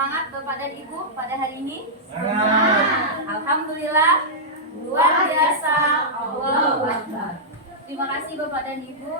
Semangat Bapak dan Ibu pada hari ini? Semangat. Alhamdulillah, luar biasa. Allahu Akbar. Terima kasih Bapak dan Ibu.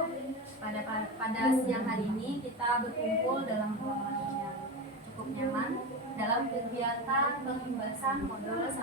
Pada siang hari ini kita berkumpul dalam ruangan yang cukup nyaman dalam kegiatan pembahasan modul 1.4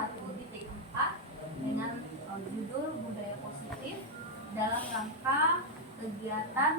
dengan judul budaya positif. Dalam rangka kegiatan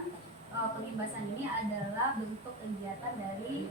pembahasan ini adalah bentuk kegiatan dari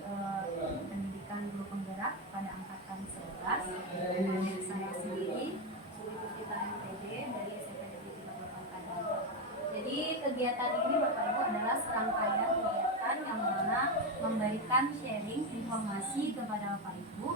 pendidikan guru penggerak pada angkatan 11 dengan saya sendiri Suri Kita MTD dari SMP Negeri 38 Padang. Jadi kegiatan ini Bapak Ibu adalah serangkaian kegiatan yang mana memberikan sharing informasi kepada Bapak Ibu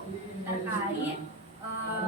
terkait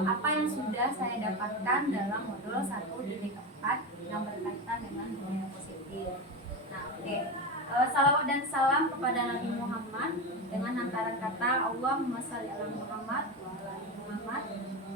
apa yang sudah saya dapatkan dalam modul 1.4 yang berkaitan dengan budaya positif. Nah, oke. Salawat dan salam kepada Nabi Muhammad dengan hantaran kata Allahumma shalli ala Muhammad wa ala ali Muhammad,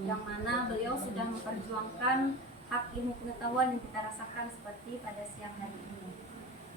yang mana beliau sudah memperjuangkan hak ilmu pengetahuan yang kita rasakan seperti pada siang hari ini.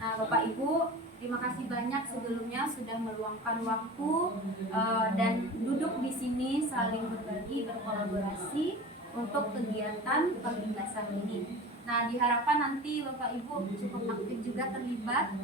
Nah, Bapak Ibu, terima kasih banyak sebelumnya sudah meluangkan waktu dan duduk di sini saling berbagi, berkolaborasi untuk kegiatan pembahasan ini. Nah, diharapkan nanti Bapak Ibu cukup aktif juga terlibat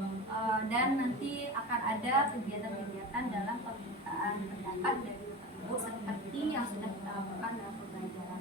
dan nanti akan ada kegiatan-kegiatan dalam permintaan pendapat dari Bapak Ibu seperti yang sudah kita lakukan dalam pembelajaran.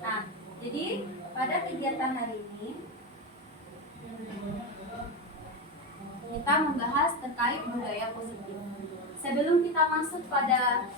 Nah, jadi pada kegiatan hari ini kita membahas terkait budaya positif. Sebelum kita masuk pada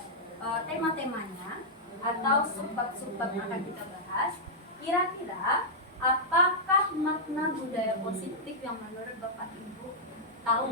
tema-temanya atau subbab-subbab yang akan kita bahas, kira-kira apakah makna budaya positif yang menurut Bapak Ibu tahu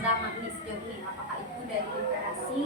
selama ini sejauh ini? Apakah itu dari literasi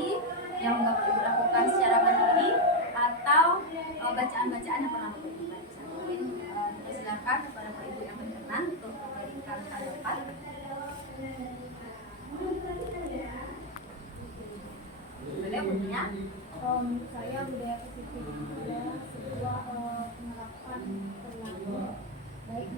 yang Bapak Ibu lakukan secara mandiri atau bacaan-bacaan yang pernah Bapak Ibu baca? Mungkin silakan kepada Bapak Ibu yang berkenan untuk memberikan pendapat. Boleh punya? Menurut saya budaya positif itu adalah sebuah penerapan perilaku baik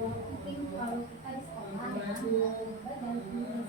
mungkin kalau kita di sekolah dan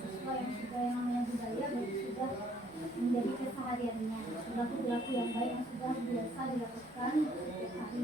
siswa yang sudah yang namanya budaya berarti sudah menjadi kesehariannya perilaku yang baik yang sudah biasa dilakukan setiap hari.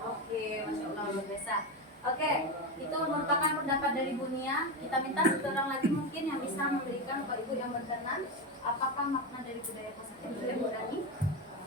Oke, Masya Allah, luar biasa. Oke, itu merupakan pendapat dari Bu Nia. Kita minta satu orang lagi mungkin yang bisa memberikan Bapak Ibu yang berkenan apakah makna dari budaya positif. Boleh Bu Rani?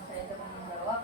Saya coba menjawab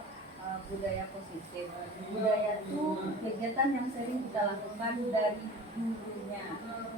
budaya positif. Budaya itu kegiatan yang sering kita lakukan dari dulunya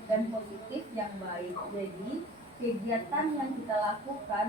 dan positif yang baik. Jadi kegiatan yang kita lakukan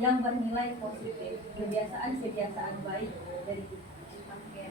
yang bernilai positif, kebiasaan baik dari kita.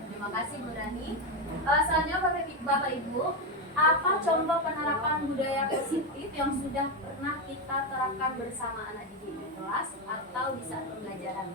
Terima kasih Bu Rani. Selanjutnya Bapak Ibu, apa contoh penerapan budaya positif yang sudah pernah kita terapkan bersama anak didik di kelas atau di saat pembelajaran?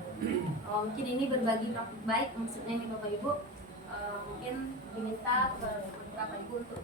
Mungkin ini berbagi praktik baik, maksudnya ini Bapak Ibu mungkin diminta Bapak Ibu untuk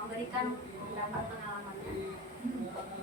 memberikan beberapa pengalamannya.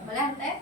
Boleh Teh?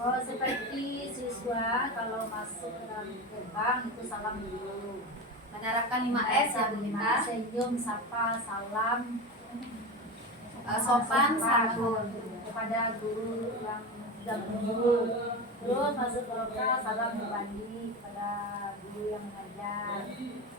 Seperti siswa kalau masuk ke dalam gerbang itu salam dulu. Menerapkan 5S ya Bu Nita. Senyum, sapa, salam, sopan santun kepada guru yang sudah berguru. Terus masuk ke kelas salam berbandi kepada guru yang mengajar.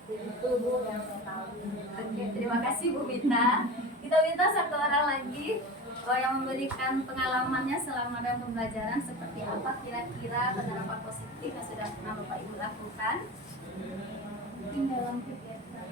Itu Bu yang saya tahu. Oke, terima kasih Bu Mita. Kita minta satu orang lagi yang memberikan pengalamannya selama dalam pembelajaran seperti apa kira-kira penerapan positif yang sudah pernah Bapak Ibu lakukan. Mungkin dalam kegiatan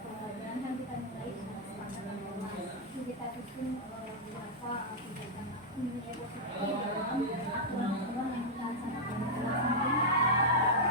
pembelajaran kan kita mulai dengan kesepakatan bersama. Kita susun beberapa kegiatan budaya positif dalam aturan-aturan yang kita laksanakan di kelas.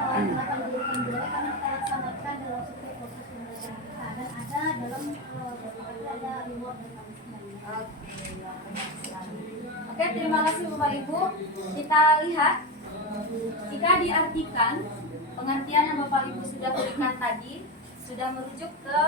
Penerapan budaya kan kita laksanakan dalam setiap proses pembelajaran kita dan ada dalam ada reward dan punishment. Oke, terima kasih Bapak Ibu. Kita lihat jika diartikan pengertian yang Bapak Ibu sudah berikan tadi sudah merujuk ke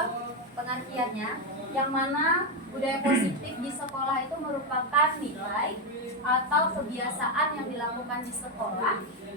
pengertiannya, yang mana budaya positif di sekolah itu merupakan nilai atau kebiasaan yang dilakukan di sekolah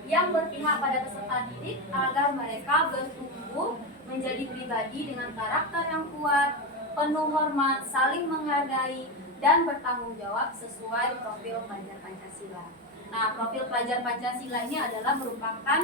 yang berpihak pada peserta didik agar mereka bertumbuh menjadi pribadi dengan karakter yang kuat, penuh hormat, saling menghargai, dan bertanggung jawab sesuai profil pelajar Pancasila. Nah, profil pelajar Pancasila ini adalah merupakan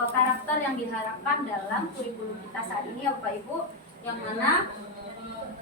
karakter yang diharapkan dalam kurikulum kita saat ini ya Bapak Ibu, yang mana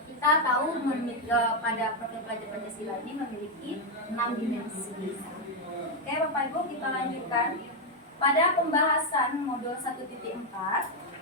kita tahu pada profil pelajar Pancasila ini memiliki 6 dimensi. Oke Bapak Ibu, kita lanjutkan. Pada pembahasan modul 1.4,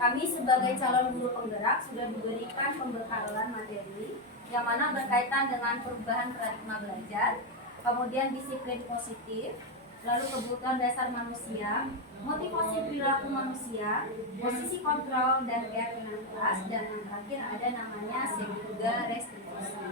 kami sebagai calon guru penggerak sudah diberikan pembekalan materi yang mana berkaitan dengan perubahan paradigma belajar, kemudian disiplin positif, lalu kebutuhan dasar manusia, motivasi perilaku manusia, posisi kontrol dan keyakinan kelas, dan yang terakhir ada namanya segunda restitusi.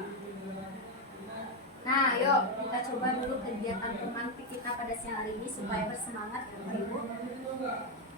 Nah, yuk kita coba dulu kegiatan pemantik kita pada siang hari ini supaya bersemangat Bapak Ibu.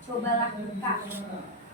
Cobalah buka.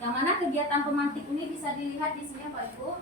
Yang mana kegiatan pemantik ini bisa dilihat di sini Bapak Ibu.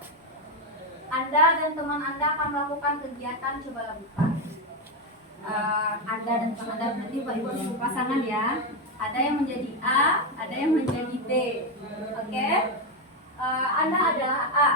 Anda dan teman Anda akan melakukan kegiatan cobalah buka. Anda dan teman Anda berarti Bapak Ibu pasangan ya. Ada yang menjadi A, ada yang menjadi B. Oke? Anda adalah A.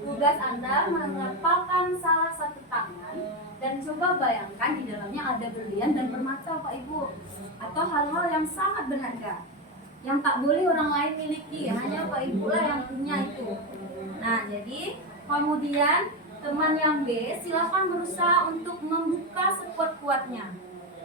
Tugas Anda menghafalkan salah satu tangan dan coba bayangkan di dalamnya ada berlian dan permata Bapak Ibu, atau hal-hal yang sangat berharga yang tak boleh orang lain miliki, hanya Bapak Ibu lah yang punya itu. Nah, jadi kemudian teman yang B silakan berusaha untuk membuka sekuat-kuatnya.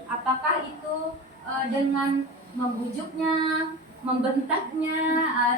Apakah itu dengan membujuknya, membentaknya,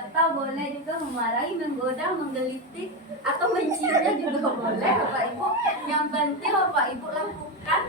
atau boleh juga memarahi, menggoda, menggelitik, atau menciumnya juga boleh Bapak Ibu. Yang penting Bapak Ibu lakukan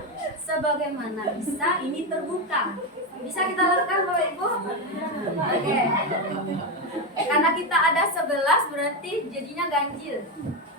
sebagaimana bisa ini terbuka. Bisa kita lakukan Bapak Ibu? Oke. Karena kita ada 11 berarti jadinya ganjil.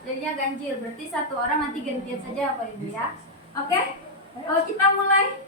Jadinya ganjil, berarti satu orang nanti gantian saja Bapak Ibu ya. Oke? Kalau kita mulai,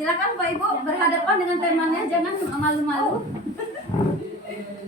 silakan Bapak Ibu berhadapan dengan temanya, jangan malu-malu.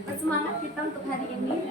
Bersemangat kita untuk hari ini.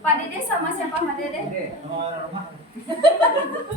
Pak Dede sama siapa Pak Dede? Rumah.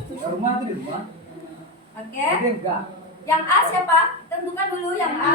Rumah itu di rumah. Oke. Dede enggak. Yang A siapa? Tentukan dulu yang A.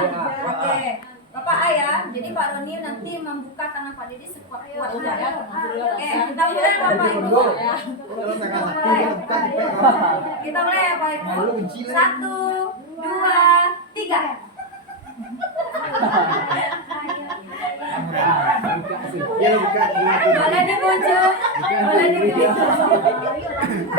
Oke. Bapak A ya. Jadi Pak Roni nanti membuka tangan Pak Dede sekuat-kuatnya. Oke, kita mulai Bapak Ibu. Kita mulai ya Pak Ibu. 1, 2, 3. Boleh dibujuk. Boleh dibujuk.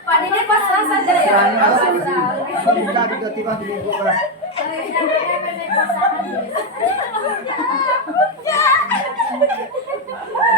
Pak Dede pasrah saja ya. Buka tiba-tiba dibuka.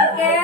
Oke.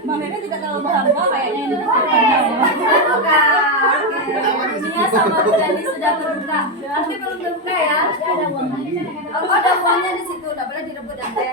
Mbak Meme tidak terlalu berharga kayaknya ini. Terbuka. Oke. Ininya sama Bu Dani sudah terbuka. Tapi belum terbuka ya. Oh, ada uangnya di situ. Tidak boleh direbut Anda.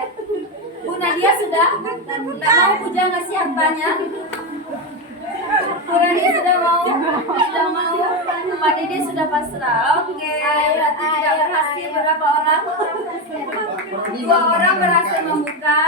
Bu Nadia sudah. Tidak mau puja ngasih hartanya. Bu Nadia sudah mau. Sudah mau. Pak Dede sudah pasrah. Oke. Berarti tidak berhasil berapa orang? 2 orang berhasil membuka.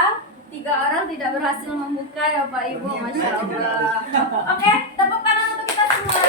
3 orang tidak berhasil membuka ya Pak Ibu. Masya Allah. Oke, tepuk tangan untuk kita semua.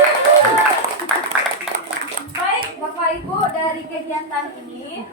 Baik Bapak Ibu, dari kegiatan ini,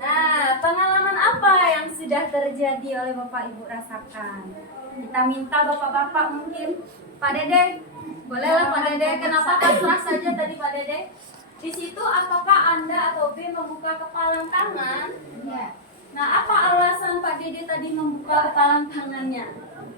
nah pengalaman apa yang sudah terjadi oleh Bapak Ibu rasakan? Kita minta Bapak-Bapak mungkin. Pak Dede, bolehlah Pak Dede. Kenapa pasrah saja tadi Pak Dede? Di situ apakah Anda atau B membuka kepalan tangan? Iya. Nah, apa alasan Pak Dede tadi membuka kepalan tangannya?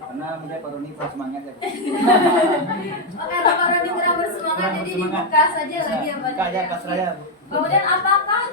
Karena melihat Pak Roni kurang semangat ya. Oke, Bapak Roni kurang bersemangat, jadi dibuka saja lagi ya Pak Buka Dede. aja pasrah ya. Kemudian apakah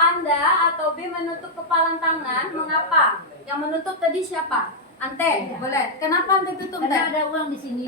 Anda atau B menutup kepalan tangan? Mengapa? Yang menutup tadi siapa? Ante, boleh. Kenapa Ante tutup? Karena Teh? ada uang di sini.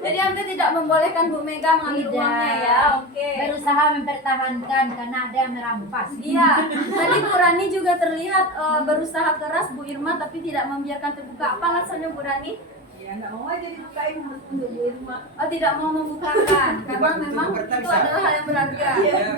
Jadi Ante tidak membolehkan Bu Mega mengambil Tidak. uangnya ya. Oke. Berusaha mempertahankan karena ada yang merampas. Iya, tadi Bu Rani juga terlihat berusaha keras Bu Irma tapi tidak membiarkan terbuka. Apa alasannya Bu Rani? Ya nggak mau aja dibukain untuk Bu Irma. Oh, tidak mau membukakan karena memang itu adalah hal yang berharga.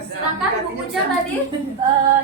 Sedangkan Bu Puja tadi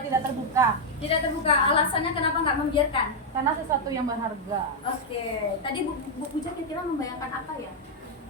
Tidak terbuka tidak terbuka. Alasannya kenapa nggak membiarkan? karena sesuatu yang berharga. Oke, tadi Bu Puja kira-kira membayangkan apa ya?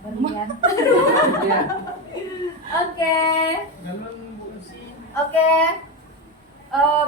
Berlian. Iya. Oke. Oke.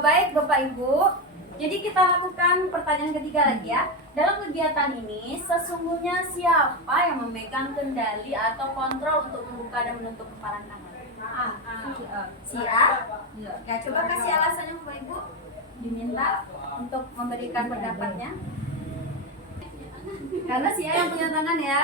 Baik Bapak Ibu. Jadi kita lakukan pertanyaan ketiga lagi ya. Dalam kegiatan ini, sesungguhnya siapa yang memegang kendali atau kontrol untuk membuka dan menutup kepalan tangan? Si A? Iya. Ya, coba kasih alasannya Bapak Ibu. Diminta untuk memberikan pendapatnya. Karena si A yang punya tangan ya.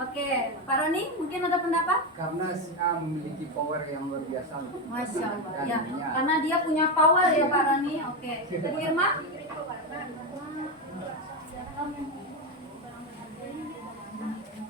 Oke, Pak Roni mungkin ada pendapat? Karena si A memiliki power yang luar biasa. Masya Allah. Dan Ya, dia- karena dia punya power ya Pak Roni. Oke, Bu Irma?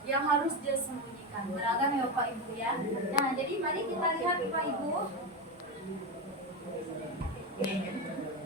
Yang harus dia sembunyikan. Beragam ya Bapak Ibu ya. Nah, jadi mari kita lihat Bapak Ibu.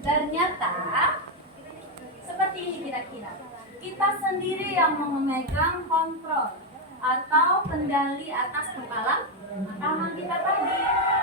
Ternyata seperti ini kira-kira. Kita sendiri yang memegang kontrol atau kendali atas kepala tangan kita tadi.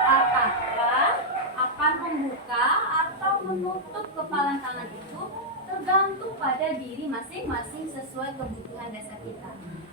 Apakah akan membuka atau menutup kepala tangan itu tergantung pada diri masing-masing sesuai kebutuhan dasar kita.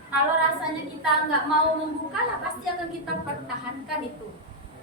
Kalau rasanya kita nggak mau membuka, lah pasti akan kita pertahankan itu.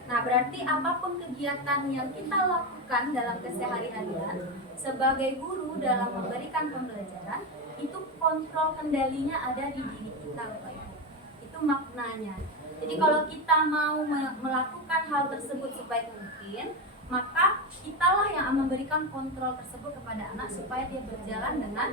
Nah, berarti apapun kegiatan yang kita lakukan dalam kesehari-harian sebagai guru dalam memberikan pembelajaran, itu kontrol kendalinya ada di diri kita, Bapak Ibu. Itu maknanya. Jadi kalau kita mau melakukan hal tersebut sebaik mungkin, maka kitalah yang memberikan kontrol tersebut kepada anak supaya dia berjalan dengan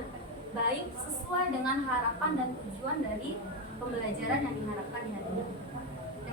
baik sesuai dengan harapan dan tujuan dari pembelajaran yang diharapkan di hari ini.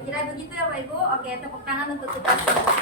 Kira begitu ya Pak Ibu. Oke, tepuk tangan untuk kita semua.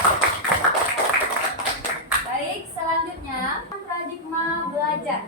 Baik, selanjutnya paradigma belajar.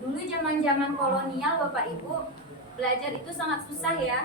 Dulu zaman-zaman kolonial Bapak Ibu, belajar itu sangat susah ya.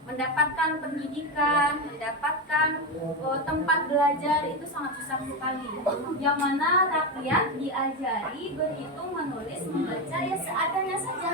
Mendapatkan pendidikan, mendapatkan tempat belajar itu sangat susah sekali. Yang mana rakyat diajari berhitung, menulis, membaca ya seadanya saja.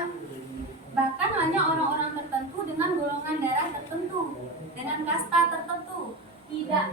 Bahkan hanya orang-orang tertentu dengan golongan darah tertentu, dengan kasta tertentu. Tidak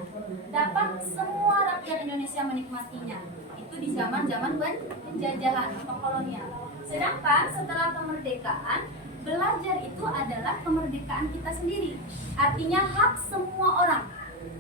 dapat semua rakyat Indonesia menikmatinya. Itu di zaman-zaman penjajahan atau kolonial. Sedangkan setelah kemerdekaan, belajar itu adalah kemerdekaan kita sendiri. Artinya hak semua orang,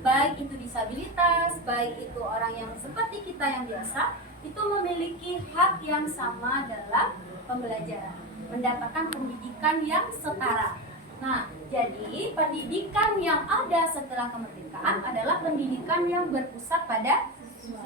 baik itu disabilitas, baik itu orang yang seperti kita yang biasa, itu memiliki hak yang sama dalam pembelajaran, mendapatkan pendidikan yang setara. Nah, jadi pendidikan yang ada setelah kemerdekaan adalah pendidikan yang berpusat pada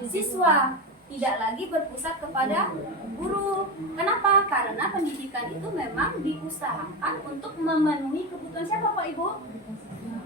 siswa, tidak lagi berpusat kepada guru. Kenapa? Karena pendidikan itu memang diusahakan untuk memenuhi kebutuhan siapa Pak Ibu?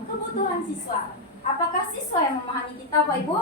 Kebutuhan siswa. Apakah siswa yang memahami kita Pak Ibu?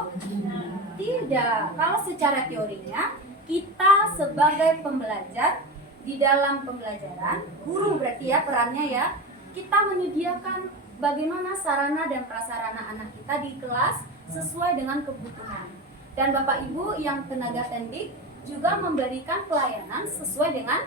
Tidak. Kalau secara teorinya, kita sebagai pembelajar di dalam pembelajaran, guru berarti ya perannya ya, kita menyediakan bagaimana sarana dan prasarana anak kita di kelas sesuai dengan kebutuhan. Dan Bapak Ibu yang tenaga pendidik juga memberikan pelayanan sesuai dengan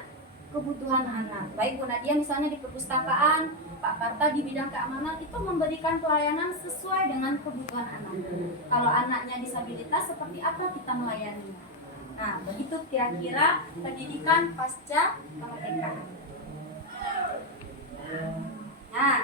kebutuhan anak. Baik Bu Nadia misalnya di perpustakaan, Pak Karta di bidang keamanan itu memberikan pelayanan sesuai dengan kebutuhan anak. Kalau anaknya disabilitas seperti apa kita melayani. Nah, begitu kira-kira pendidikan pasca kemerdekaan. Nah,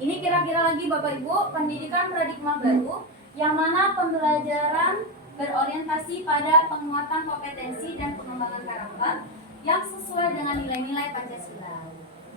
ini kira-kira lagi Bapak Ibu pendidikan paradigma baru yang mana pembelajaran berorientasi pada penguatan kompetensi dan pengembangan karakter yang sesuai dengan nilai-nilai Pancasila.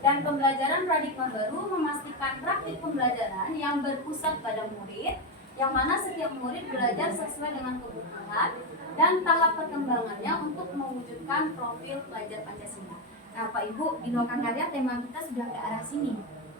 Dan pembelajaran paradigma baru memastikan praktik pembelajaran yang berpusat pada murid, yang mana setiap murid belajar sesuai dengan kebutuhan dan tahap perkembangannya untuk mewujudkan profil pelajar Pancasila. Nah, Pak Ibu, di Loka Karya tema kita sudah ke arah sini.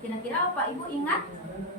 Kira-kira Pak Ibu ingat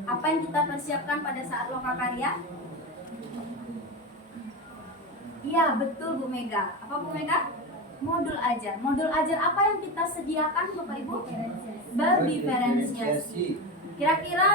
apa yang kita persiapkan pada saat Loka Karya? Iya, betul Bu Mega. Apa Bu Mega? Modul ajar. Modul ajar apa yang kita sediakan Bapak Ibu? Berdiferensiasi. Kira-kira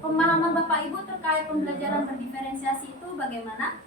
pemahaman Bapak Ibu terkait pembelajaran berdiferensiasi itu bagaimana?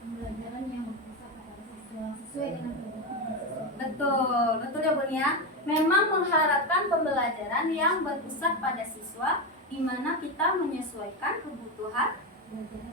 Pembelajaran yang berpusat pada siswa sesuai dengan kebutuhan siswa. Betul, betul ya Bu ya. Memang mengharapkan pembelajaran yang berpusat pada siswa di mana kita menyesuaikan kebutuhan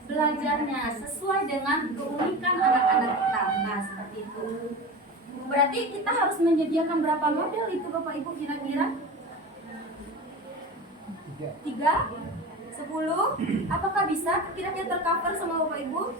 belajarnya sesuai dengan keunikan anak-anak kita. Nah, seperti itu. Berarti kita harus menyediakan berapa model itu Bapak Ibu kira-kira? 3? 10? Apakah bisa kira-kira tercover sama Bapak Ibu?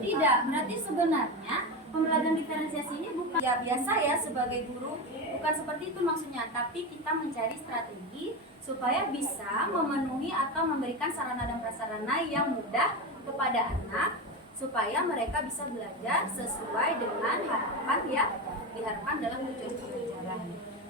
Tidak. Berarti sebenarnya pembelajaran diferensiasi ini bukan ya biasa ya sebagai guru, bukan seperti itu maksudnya, tapi kita mencari strategi supaya bisa memenuhi atau memberikan sarana dan prasarana yang mudah kepada anak supaya mereka bisa belajar sesuai dengan harapan yang diharapkan dalam tujuan pembelajaran.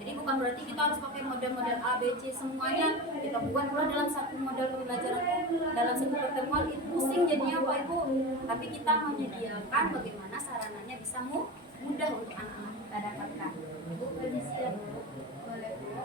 Jadi bukan berarti kita harus pakai model-model A, B, C semuanya kita buat pula dalam satu model pembelajaran dalam satu pertemuan, itu pusing jadinya Pak Ibu. Tapi kita menyediakan bagaimana sarananya bisa mudah untuk anak-anak kita dapatkan. Ibu permisi ya Bu. Boleh Bu.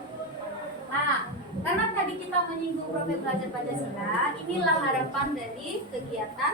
Nah, karena tadi kita menyinggung Profil Belajar Pancasila, inilah harapan dari kegiatan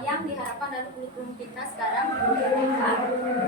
yang diharapkan dari kurikulum kita sekarang berupa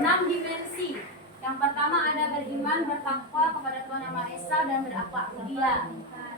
6 dimensi. Yang pertama ada beriman, bertakwa kepada Tuhan Yang Maha Esa dan berakhlak mulia.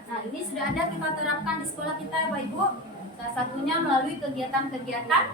Nah, ini sudah ada kita terapkan di sekolah kita ya Bapak Ibu. Salah satunya melalui kegiatan-kegiatan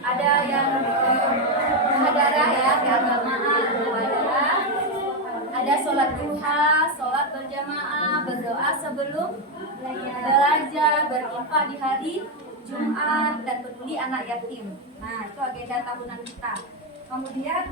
ada yang muhadarah ya, keagamaan, muhadarah. Ada sholat duha, sholat berjamaah, berdoa sebelum belajar, berinfak di hari Jumat, dan peduli anak yatim. Nah, itu agenda tahunan kita. Kemudian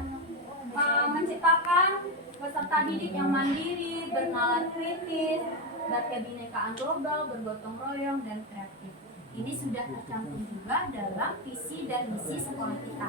menciptakan peserta didik yang mandiri, bernalar kritis, berkebinekaan global, bergotong royong, dan kreatif. Ini sudah tercantum juga dalam visi dan misi sekolah kita.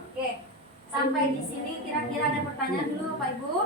Oke, sampai di sini kira-kira ada pertanyaan dulu Pak Ibu?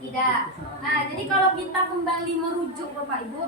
Tidak. Nah, jadi kalau kita kembali merujuk Bapak Ibu,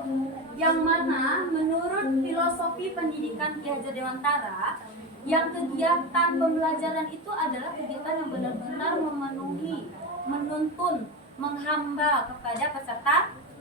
yang mana menurut filosofi pendidikan Ki Hajar Dewantara, yang kegiatan pembelajaran itu adalah kegiatan yang benar-benar memenuhi, menuntun, menghamba kepada peserta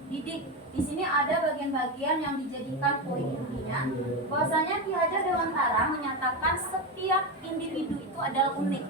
didik. Di sini ada bagian-bagian yang dijadikan poin intinya, bahwasanya Ki Hajar Dewantara menyatakan setiap individu itu adalah unik.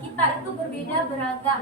Kita itu berbeda beragam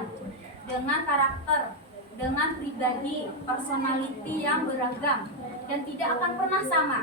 dengan karakter, dengan pribadi, personality yang beragam dan tidak akan pernah sama.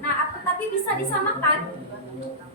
Nah, tapi bisa disamakan.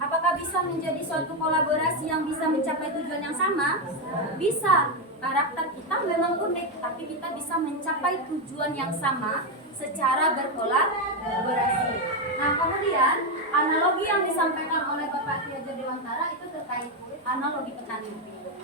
Apakah bisa menjadi suatu kolaborasi yang bisa mencapai tujuan yang sama? Bisa. Karakter kita memang unik, tapi kita bisa mencapai tujuan yang sama secara berkolaborasi. Nah, kemudian analogi yang disampaikan oleh Bapak Ki Hajar Dewantara itu terkait analogi petani.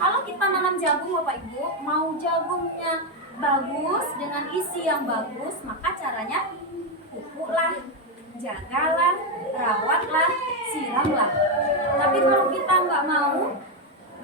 Kalau kita nanam jagung Bapak Ibu, mau jagungnya bagus dengan isi yang bagus, maka caranya pupuklah, jagalah, rawatlah, siramlah. Tapi kalau kita nggak mau,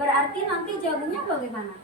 berarti nanti jagungnya bagaimana?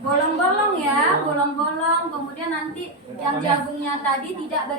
Bolong-bolong ya, bolong-bolong. Kemudian nanti yang jagungnya tadi tidak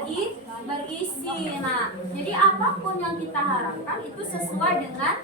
berisi. Nah, jadi apapun yang kita harapkan itu sesuai dengan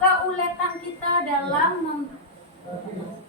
keuletan kita dalam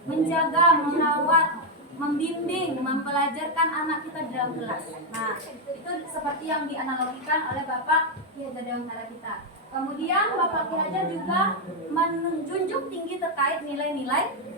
menjaga, merawat, membimbing, mempelajarkan anak kita di dalam kelas. Nah, itu seperti yang dianalogikan oleh Bapak Ki Hajar Dewantara kita. Kemudian Bapak Ki Hajar juga menjunjung tinggi terkait nilai-nilai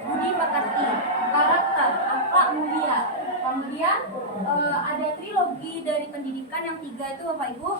budi pekerti, karakter, akhlak mulia. Kemudian ada trilogi dari pendidikan yang 3 itu Bapak Ibu.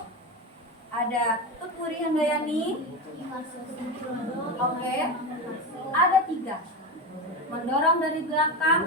Ada Tutwuri Handayani. Oke. Ada 3. Mendorong dari belakang.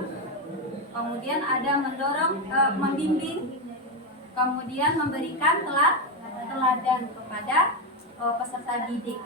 Kemudian ada mendorong, membimbing. Kemudian memberikan teladan kepada peserta didik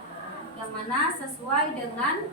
yang mana sesuai dengan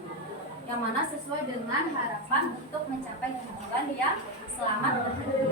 harapan untuk mencapai tujuan yang selamat berhenti.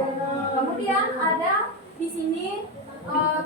Kemudian ada di sini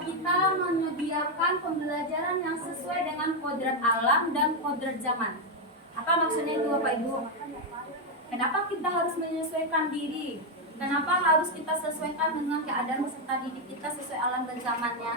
kita menyediakan pembelajaran yang sesuai dengan kodrat alam dan kodrat zaman. Apa maksudnya itu Bapak Ibu? Kenapa kita harus menyesuaikan diri? Kenapa harus kita sesuaikan dengan keadaan peserta didik kita sesuai alam dan zamannya?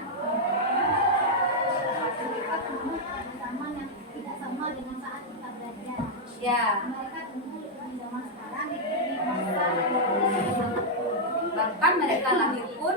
Zaman yang tidak sama dengan saat kita belajar. Ya. Mereka tentu di zaman sekarang Bahkan mereka lahir pun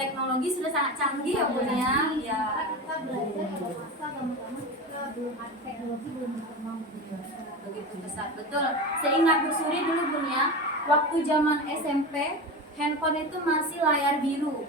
teknologi sudah sangat canggih ya Bun ya. Ya. kita belajar pada masa zaman kita belum ada teknologi, belum berkembang Begitu besar. Betul. Seingat Bu Suri dulu Bun ya, waktu zaman SMP handphone itu masih layar biru.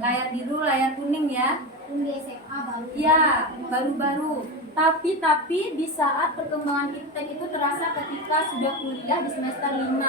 Layar biru, layar kuning ya. di SMA baru. Ya, baru-baru. Tapi di saat perkembangan iptek itu terasa ketika sudah kuliah di semester 5.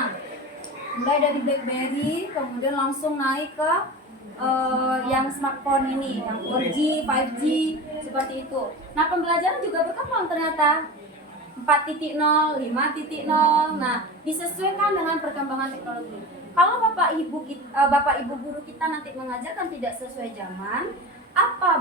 Mulai dari BlackBerry, kemudian langsung naik ke yang smartphone ini, yang 4G, 5G seperti itu. Nah, pembelajaran juga berkembang ternyata 4.0, 5.0. Nah, disesuaikan dengan perkembangan teknologi. Kalau Bapak Ibu guru kita nanti mengajarkan tidak sesuai zaman,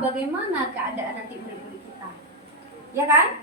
bagaimana keadaan nanti murid-murid kita? Ya kan?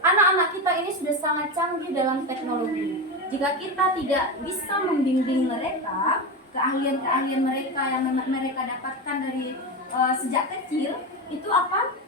Anak-anak kita ini sudah sangat canggih dalam teknologi. Jika kita tidak bisa membimbing mereka, keahlian-keahlian mereka yang mereka dapatkan dari sejak kecil, itu akan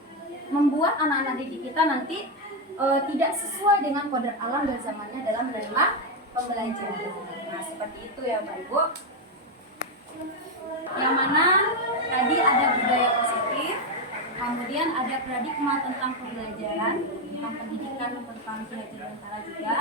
membuat anak-anak didik kita nanti tidak sesuai dengan kodrat alam dan zamannya dalam menerima pembelajaran. Nah, seperti itu ya Pak Ibu. Yang mana tadi ada budaya positif, kemudian ada paradigma tentang pembelajaran, tentang pendidikan, tentang Silaturahmi juga,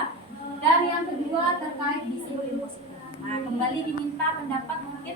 dan yang kedua terkait disiplin positif. Nah, kembali diminta pendapat mungkin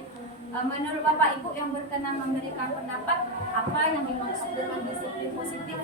menurut Bapak Ibu yang berkenan memberikan pendapat apa yang dimaksud dengan disiplin positif.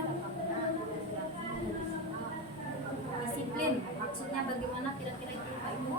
Disiplin maksudnya bagaimana kira-kira itu Pak Ibu?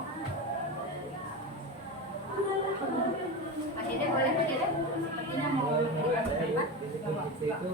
Pak Dede boleh Pak Dede? Sepertinya mau memberikan pendapat. Itu satu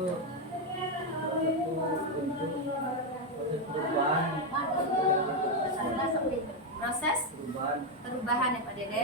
bentuk proses perubahan. Proses perubahan ya Pak Dede.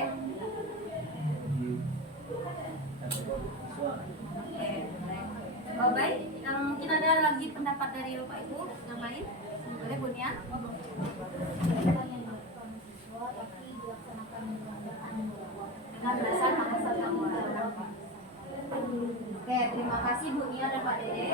Oke, baik. Oh, baik. Mungkin ada lagi pendapat dari Bapak Ibu yang lain? Boleh Bu Nia? Dengan dasar pengawasan pengawasan. Oke, terima kasih Bu Nia dan Pak Dede.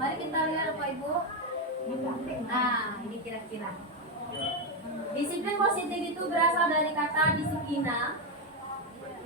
Mari kita lihat Bapak Ibu. Nah, ini kira-kira. Disiplin positif itu berasal dari kata disiplina,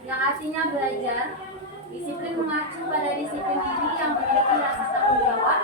yang artinya belajar. Disiplin mengacu pada disiplin diri yang memiliki rasa tanggung jawab,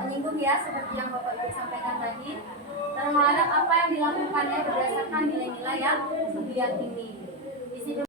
menyinggung ya seperti yang Bapak Ibu sampaikan tadi, terhadap apa yang dilakukannya berdasarkan nilai-nilai yang diyakini.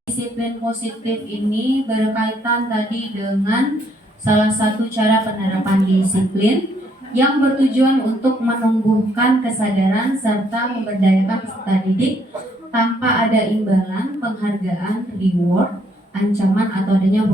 Disiplin positif ini berkaitan tadi dengan salah satu cara penerapan disiplin yang bertujuan untuk menumbuhkan kesadaran serta memberdayakan peserta didik tanpa ada imbalan, penghargaan, reward, ancaman atau adanya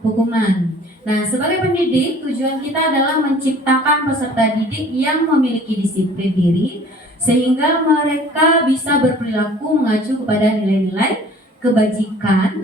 hukuman. Nah, sebagai pendidik, tujuan kita adalah menciptakan peserta didik yang memiliki disiplin diri sehingga mereka bisa berperilaku mengacu kepada nilai-nilai kebajikan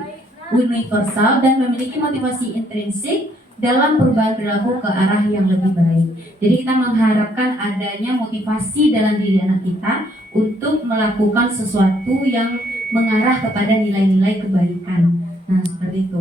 universal dan memiliki motivasi intrinsik dalam perubahan perilaku ke arah yang lebih baik. Jadi kita mengharapkan adanya motivasi dalam diri anak kita untuk melakukan sesuatu yang mengarah kepada nilai-nilai kebaikan. Nah, seperti itu.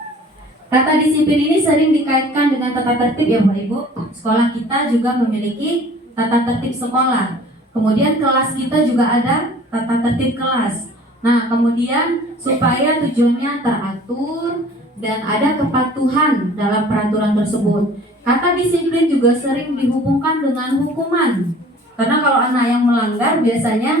Kata disiplin ini sering dikaitkan dengan tata tertib ya Bapak Ibu. Sekolah kita juga memiliki tata tertib sekolah. Kemudian kelas kita juga ada tata tertib kelas. Nah, kemudian supaya tujuannya teratur dan ada kepatuhan dalam peraturan tersebut. Kata disiplin juga sering dihubungkan dengan hukuman. Karena kalau anak yang melanggar biasanya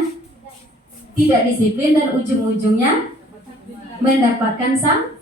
tidak disiplin dan ujung-ujungnya mendapatkan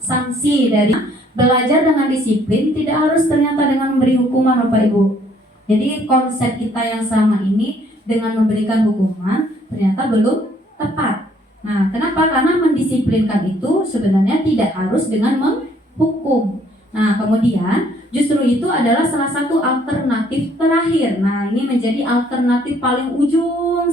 sanksi dari belajar dengan disiplin tidak harus ternyata dengan memberi hukuman Bapak Ibu. Jadi konsep kita yang selama ini dengan memberikan hukuman ternyata belum tepat. Nah, kenapa? Karena mendisiplinkan itu sebenarnya tidak harus dengan menghukum. Nah, kemudian justru itu adalah salah satu alternatif terakhir. Nah, ini menjadi alternatif paling ujung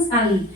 sekali.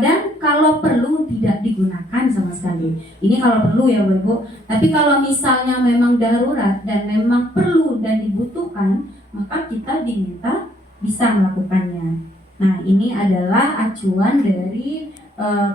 Dan kalau perlu tidak digunakan sama sekali. Ini kalau perlu ya Bu Ibu. Tapi kalau misalnya memang darurat dan memang perlu dan dibutuhkan, maka kita diminta bisa melakukannya. Nah, ini adalah acuan dari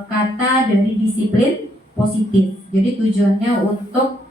kata dari disiplin positif. Jadi tujuannya untuk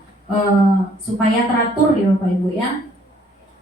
supaya teratur ya Bapak Ibu ya.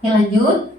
Oke, lanjut.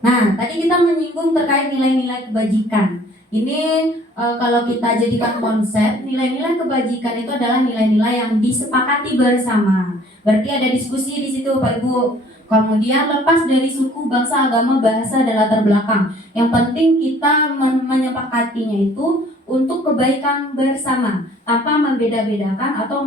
Nah, tadi kita menyinggung terkait nilai-nilai kebajikan. Ini kalau kita jadikan konsep, nilai-nilai kebajikan itu adalah nilai-nilai yang disepakati bersama. Berarti ada diskusi di situ Pak Ibu. Kemudian lepas dari suku, bangsa, agama, bahasa, dan latar belakang. Yang penting kita menyepakatinya itu untuk kebaikan bersama, tanpa membeda-bedakan atau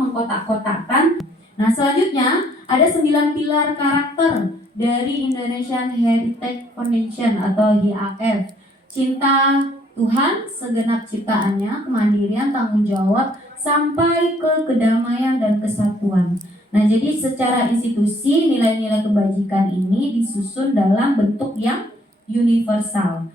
mengkotak-kotakkan. Nah, selanjutnya ada 9 pilar karakter dari Indonesian Heritage Foundation atau HIAF. Cinta Tuhan, segenap ciptaannya, kemandirian, tanggung jawab, sampai ke kedamaian dan kesatuan. Nah, jadi secara institusi nilai-nilai kebajikan ini disusun dalam bentuk yang universal.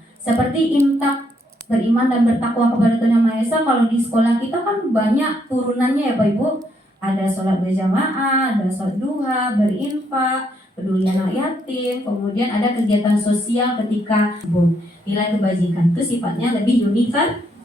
Seperti imtak, beriman dan bertakwa kepada Tuhan Yang Maha Esa. Kalau di sekolah kita kan banyak turunannya ya Pak Ibu. Ada sholat berjamaah, ada sholat duha, berinfak, peduli anak yatim, kemudian ada kegiatan sosial ketika nilai kebajikan itu sifatnya lebih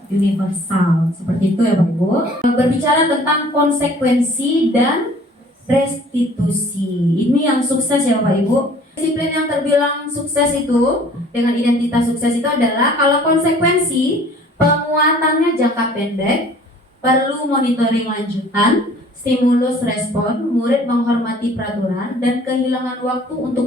universal. Seperti itu ya Pak Ibu. Berbicara tentang konsekuensi dan restitusi. Ini yang sukses ya Bapak Ibu. Disiplin yang terbilang sukses itu dengan identitas sukses itu adalah kalau konsekuensi penguatannya jangka pendek, perlu monitoring lanjutan, stimulus respon, murid menghormati peraturan, dan kehilangan waktu untuk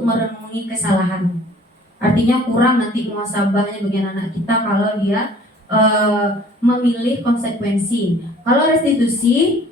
merenungi kesalahan. Artinya kurang nanti muhasabahnya bagian anak kita kalau dia memilih konsekuensi. Kalau restitusi,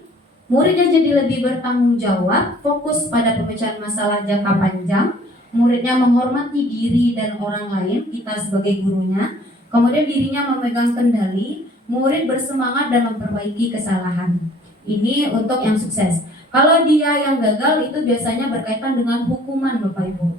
muridnya jadi lebih bertanggung jawab, fokus pada pemecahan masalah jangka panjang, muridnya menghormati diri dan orang lain, kita sebagai gurunya, kemudian dirinya memegang kendali, murid bersemangat dan memperbaiki kesalahan. Ini untuk yang sukses. Kalau dia yang gagal itu biasanya berkaitan dengan hukuman Bapak Ibu.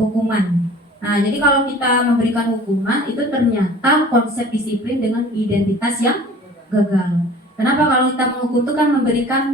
Hukuman. Nah, jadi kalau kita memberikan hukuman itu ternyata konsep disiplin dengan identitas yang gagal. Kenapa? Kalau kita menghukum itu kan memberikan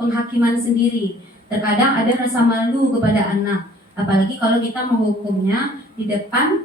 penghakiman sendiri. Terkadang ada rasa malu kepada anak. Apalagi kalau kita menghukumnya di depan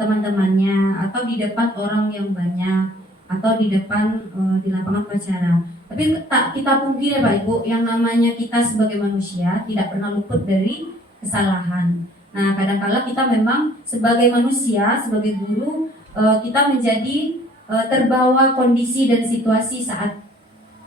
teman-temannya atau di depan orang yang banyak atau di depan di lapangan upacara. Tapi tak kita pungkiri Pak Ibu, yang namanya kita sebagai manusia tidak pernah luput dari kesalahan. Nah, kadang-kala kita memang sebagai manusia, sebagai guru, kita menjadi terbawa kondisi dan situasi saat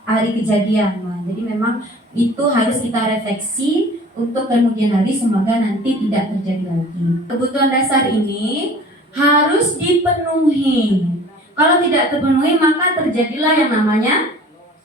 hari kejadian. Nah, jadi memang itu harus kita refleksi untuk kemudian hari semoga nanti tidak terjadi lagi. Kebutuhan dasar ini harus dipenuhi. Kalau tidak terpenuhi maka terjadilah yang namanya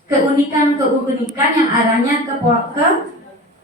keunikan yang arahnya ke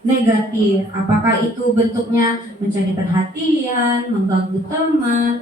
negatif. Apakah itu bentuknya mencari perhatian, mengganggu teman,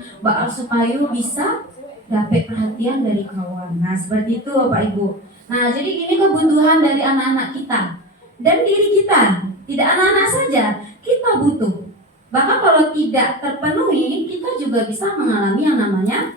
supaya bisa dapat perhatian dari kawan. Nah, seperti itu Bapak Ibu. Nah, jadi ini kebutuhan dari anak-anak kita dan diri kita. Tidak anak-anak saja, kita butuh. Bahkan kalau tidak terpenuhi, kita juga bisa mengalami yang namanya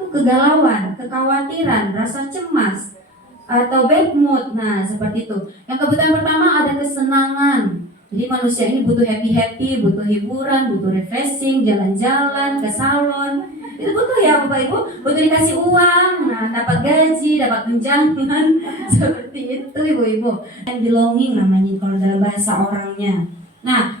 kegalauan, kekhawatiran, rasa cemas, atau bad mood. Nah, seperti itu. Yang kebutuhan pertama ada kesenangan. Jadi manusia ini butuh happy, butuh hiburan, butuh refreshing, jalan-jalan ke salon. Itu butuh ya Bapak Ibu, butuh dikasih uang, nah dapat gaji, dapat tunjangan, seperti itu Ibu-ibu. And belonging namanya kalau dalam bahasa orangnya. Nah,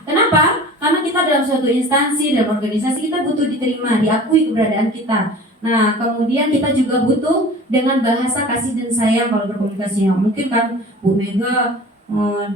kenapa? Karena kita dalam suatu instansi, dalam organisasi kita butuh diterima, diakui keberadaan kita. Nah, kemudian kita juga butuh dengan bahasa kasih dan sayang kalau berkomunikasi. Mungkin kan Bu Mega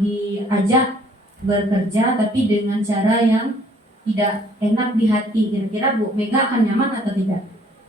diajak bekerja tapi dengan cara yang tidak enak di hati. Kira-kira Bu Mega akan nyaman atau tidak?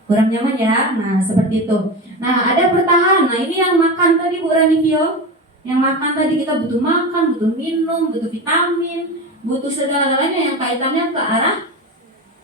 Kurang nyaman ya. Nah, seperti itu. Nah, ada bertahan. Nah, ini yang makan tadi Bu Ranivio. Yang makan tadi kita butuh makan, butuh minum, butuh vitamin, butuh segala-galanya yang kaitannya ke arah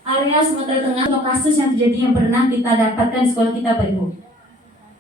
area Sumatera Tengah. Untuk kasus yang terjadi yang pernah kita dapatkan di sekolah kita Pak Ibu.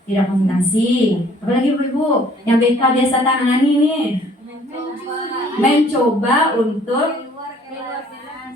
Tidak komunikasi. Apalagi Pak Ibu, yang BK biasa tangani nih. Mencoba untuk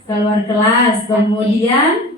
keluar kelas, kemudian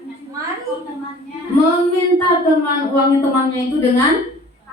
meminta uang temannya itu dengan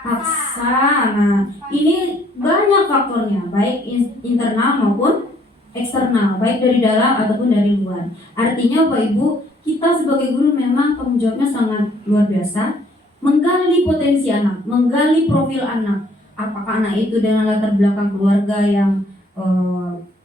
paksa. Nah, ini banyak faktornya, baik internal maupun eksternal, baik dari dalam ataupun dari luar. Artinya Bapak Ibu, kita sebagai guru memang tanggung jawabnya sangat luar biasa, menggali potensi anak, menggali profil anak. Apakah anak itu dengan latar belakang keluarga yang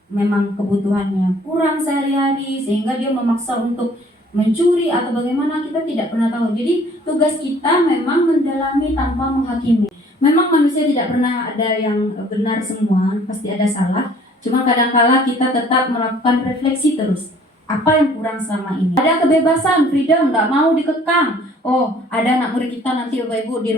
memang kebutuhannya kurang sehari-hari sehingga dia memaksa untuk mencuri atau bagaimana, kita tidak pernah tahu. Jadi tugas kita memang mendalami tanpa menghakimi. Memang manusia tidak pernah ada yang benar semua, pasti ada salah. Cuma kadang-kala kita tetap melakukan refleksi terus. Apa yang kurang selama ini? Ada kebebasan, freedom, nggak mau dikekang. Oh, ada anak murid kita nanti Bapak Ibu di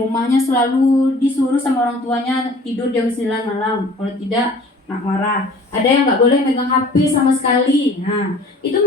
rumahnya selalu disuruh sama orang tuanya tidur jam 9 malam. Kalau tidak, nak marah. Ada yang nggak boleh megang HP sama sekali. Nah, itu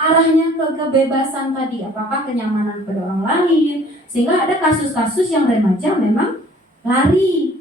arahnya ke kebebasan tadi, apakah kenyamanan pada orang lain, sehingga ada kasus-kasus yang remaja memang lari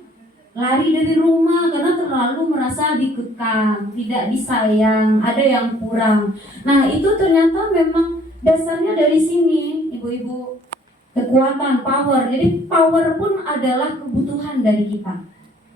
dari rumah karena terlalu merasa dikekang, tidak disayang, ada yang kurang. Nah itu ternyata memang dasarnya dari sini, ibu-ibu, kekuatan, power. Jadi power pun adalah kebutuhan dari kita.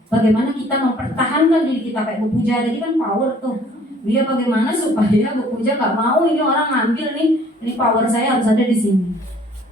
Bagaimana kita mempertahankan diri kita, kayak Bu Puja tadi kan power tuh. Dia bagaimana supaya Bu Puja gak mau ini orang ngambil nih, ini power saya harus ada di sini.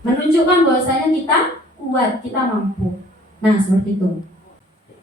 Menunjukkan bahwasanya kita kuat, kita mampu. Nah seperti itu.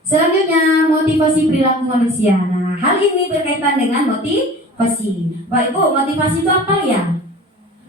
Selanjutnya motivasi perilaku manusia. Nah hal ini berkaitan dengan motivasi. Baik Bu, motivasi itu apa ya?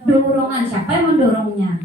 Dorongan. Siapa yang mendorongnya?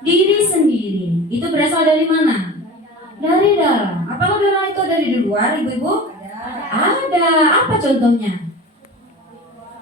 Diri sendiri. Itu berasal dari mana? Dari dalam. Apakah dorongan itu dari luar, ibu-ibu? Ada. Apa contohnya?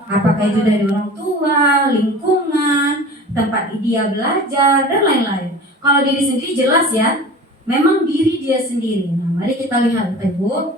Apakah itu dari orang tua, lingkungan, tempat dia belajar, dan lain-lain. Kalau diri sendiri jelas ya, memang diri dia sendiri. Nah, mari kita lihat, ibu.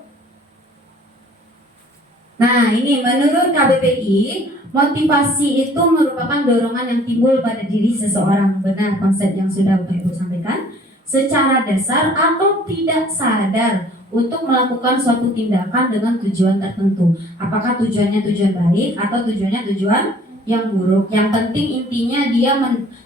Nah, ini menurut KBPI, motivasi itu merupakan dorongan yang timbul pada diri seseorang. Benar konsep yang sudah Bapak Ibu sampaikan. Secara dasar atau tidak sadar untuk melakukan suatu tindakan dengan tujuan tertentu. Apakah tujuannya tujuan baik atau tujuannya tujuan yang buruk. Yang penting intinya dia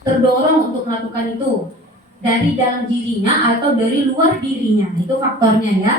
terdorong untuk melakukan itu dari dalam dirinya atau dari luar dirinya. Itu faktornya ya.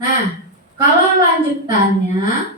Nah, kalau lanjutannya,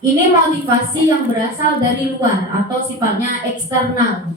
ini motivasi yang berasal dari luar atau sifatnya eksternal,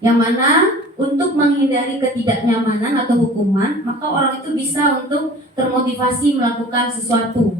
yang mana untuk menghindari ketidaknyamanan atau hukuman, maka orang itu bisa untuk termotivasi melakukan sesuatu,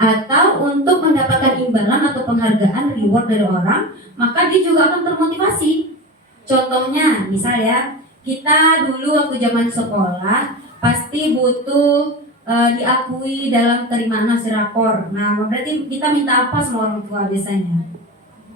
atau untuk mendapatkan imbalan atau penghargaan reward dari orang, maka dia juga akan termotivasi. Contohnya, misalnya kita dulu waktu zaman sekolah pasti butuh diakui dalam terima hasil rapor. Nah, berarti kita minta apa sama orang tua biasanya?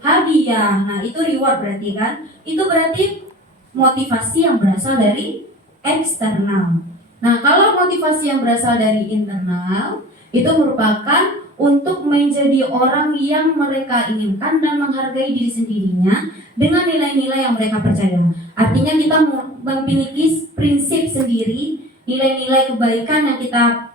Hadiah. Nah, itu reward berarti kan? Itu berarti motivasi yang berasal dari eksternal. Nah, kalau motivasi yang berasal dari internal, itu merupakan untuk menjadi orang yang mereka inginkan dan menghargai diri sendirinya dengan nilai-nilai yang mereka percaya. Artinya kita memiliki prinsip sendiri, nilai-nilai kebaikan yang kita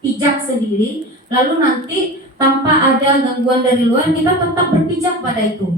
pijak sendiri, lalu nanti tanpa ada gangguan dari luar kita tetap berpijak pada itu.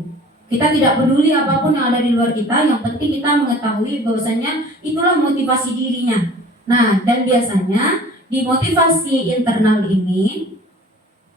Kita tidak peduli apapun yang ada di luar kita, yang penting kita mengetahui bahwasanya itulah motivasi dirinya. Nah, dan biasanya di motivasi internal ini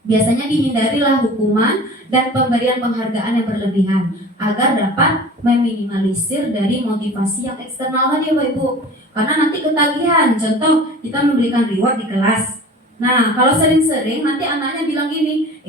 biasanya dihindarilah hukuman dan pemberian penghargaan yang berlebihan agar dapat meminimalisir dari motivasi yang eksternal tadi Bapak Ibu. Karena nanti ketagihan. Contoh, kita memberikan reward di kelas. Nah, kalau sering-sering nanti anaknya bilang gini,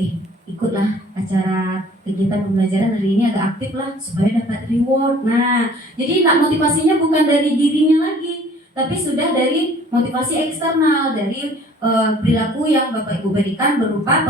ikutlah acara kegiatan pembelajaran hari ini agak aktif lah supaya dapat reward. Nah, jadi motivasinya bukan dari dirinya lagi, tapi sudah dari motivasi eksternal, dari perilaku yang Bapak Ibu berikan berupa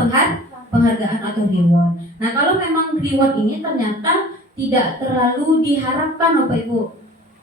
penghargaan atau reward. Nah, kalau memang reward ini ternyata tidak terlalu diharapkan Bapak Ibu.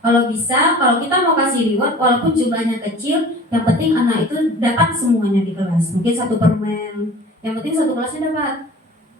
Kalau bisa, kalau kita mau kasih reward walaupun jumlahnya kecil, yang penting anak itu dapat semuanya di kelas. Mungkin 1 permen, yang penting 1 kelasnya dapat.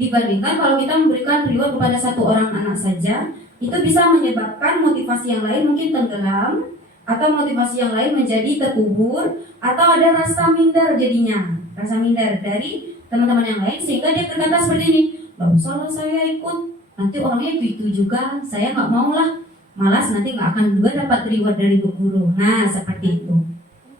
Dibandingkan kalau kita memberikan reward kepada 1 orang anak saja, itu bisa menyebabkan motivasi yang lain mungkin tenggelam, atau motivasi yang lain menjadi terkubur, atau ada rasa minder jadinya, rasa minder dari teman-teman yang lain, sehingga dia berkata seperti ini, gak usah lah saya ikut, nanti orangnya itu juga, saya gak mau lah, malas nanti gak akan juga dapat reward dari bu guru. Nah, seperti itu.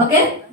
Oke?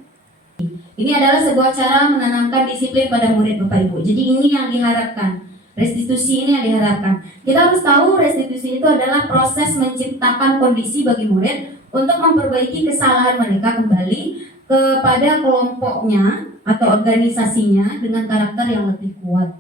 Ini adalah sebuah cara menanamkan disiplin pada murid Bapak Ibu. Jadi ini yang diharapkan. Restitusi ini yang diharapkan. Kita harus tahu restitusi itu adalah proses menciptakan kondisi bagi murid untuk memperbaiki kesalahan mereka kembali kepada kelompoknya atau organisasinya dengan karakter yang lebih kuat.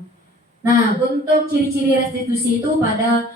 Nah, untuk ciri-ciri restitusi itu pada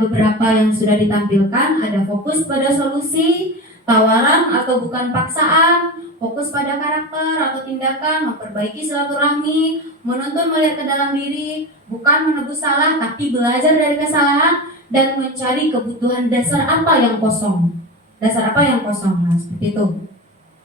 beberapa yang sudah ditampilkan, ada fokus pada solusi, tawaran atau bukan paksaan, fokus pada karakter atau tindakan, memperbaiki silaturahmi, menuntun melihat ke dalam diri, bukan menebus salah tapi belajar dari kesalahan, dan mencari kebutuhan dasar apa yang kosong. Dasar apa yang kosong, nah seperti itu.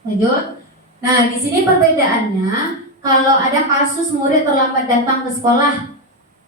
Lanjut. Nah, di sini perbedaannya, kalau ada kasus murid terlambat datang ke sekolah,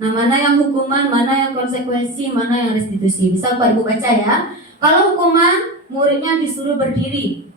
Nah, mana yang hukuman, mana yang konsekuensi, mana yang restitusi. Bisa Bapak Ibu baca ya. Kalau hukuman, muridnya disuruh berdiri.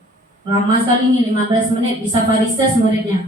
Lama sekali ini, 15 menit, bisa varises muridnya.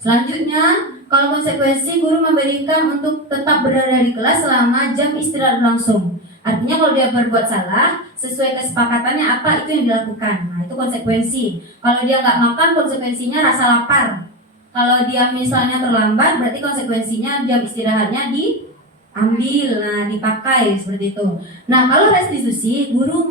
Selanjutnya, kalau konsekuensi, guru memberikan untuk tetap berada di kelas selama jam istirahat berlangsung. Artinya kalau dia berbuat salah, sesuai kesepakatannya apa itu yang dilakukan. Nah, itu konsekuensi. Kalau dia nggak makan, konsekuensinya rasa lapar. Kalau dia misalnya terlambat, berarti konsekuensinya jam istirahatnya diambil, nah dipakai seperti itu. Nah, kalau restitusi, guru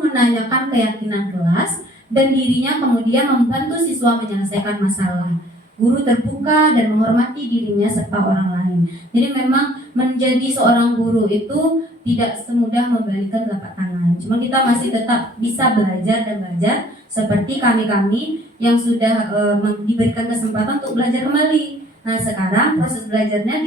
menanyakan keyakinan kelas dan dirinya kemudian membantu siswa menyelesaikan masalah. Guru terbuka dan menghormati dirinya serta orang lain. Jadi memang menjadi seorang guru itu tidak semudah membalikan telapak tangan. Cuma kita masih tetap bisa belajar dan belajar seperti kami-kami yang sudah diberikan kesempatan untuk belajar kembali. Nah, sekarang proses belajarnya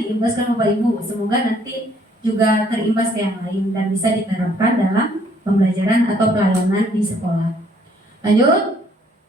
diimbaskan Bapak Ibu. Semoga nanti juga terimbas ke yang lain dan bisa diterapkan dalam pembelajaran atau pelayanan di sekolah. Lanjut.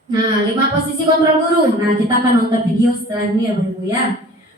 Nah, 5 posisi kontrol guru. Nah, kita akan nonton video setelah ini ya Bapak Ibu ya.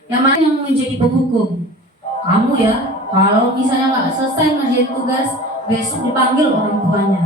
Yang mana yang menjadi penghukum? Kamu ya. Kalau misalnya nggak selesai ngerjain tugas, besok dipanggil orang tuanya.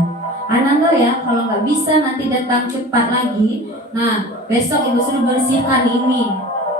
Ananda ya, kalau nggak bisa nanti datang cepat lagi. Nah, besok ibu suruh bersihkan ini.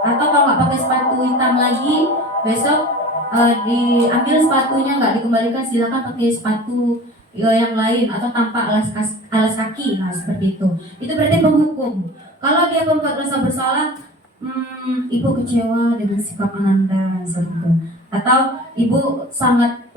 Atau kalau nggak pakai sepatu hitam lagi, besok diambil sepatunya, nggak dikembalikan, silakan pakai sepatu yang lain atau tanpa alas kaki. Nah, seperti itu. Itu berarti penghukum. Kalau dia membuat rasa bersalah, ibu kecewa dengan sikap Ananda seperti itu. Atau ibu sangat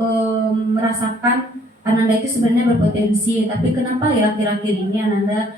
merasakan Ananda itu sebenarnya berpotensi, tapi kenapa ya akhir-akhir ini Ananda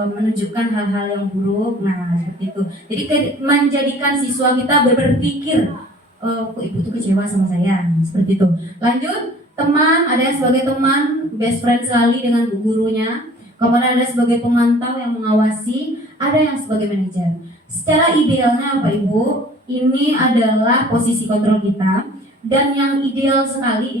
menunjukkan hal-hal yang buruk. Nah, seperti itu. Jadi menjadikan siswa kita berpikir, kok ibu tuh kecewa sama saya. Seperti itu. Lanjut. Teman, ada yang sebagai teman, best friend sekali dengan gurunya. Kemudian ada sebagai pemantau yang mengawasi, ada yang sebagai manajer. Secara idealnya Bapak Ibu, ini adalah posisi kontrol kita. Dan yang ideal sekali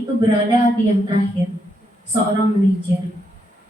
itu berada di yang terakhir, seorang manajer.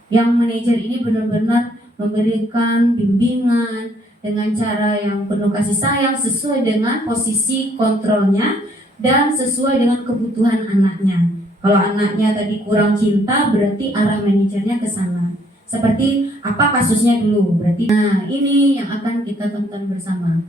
Yang manajer ini benar-benar memberikan bimbingan dengan cara yang penuh kasih sayang sesuai dengan posisi kontrolnya dan sesuai dengan kebutuhan anaknya. Kalau anaknya tadi kurang cinta, berarti arah manajernya ke sana. Seperti apa kasusnya dulu, berarti. Nah, ini yang akan kita tonton bersama.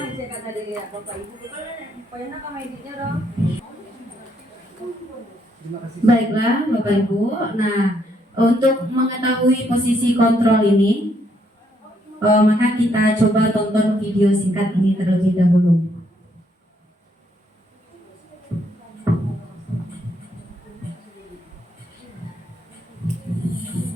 Kata dari Bapak Ibu, pokoknya kamu editnya dong. Baiklah Bapak Ibu. Nah, untuk mengetahui posisi kontrol ini, maka kita coba tonton video singkat ini terlebih dahulu.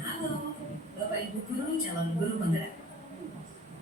Halo, Bapak Ibu guru calon guru penggerak.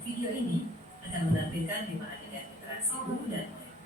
Video ini akan menampilkan 5 adegan interaksi guru dan murid.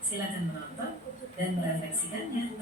Silakan menonton dan merefleksikannya.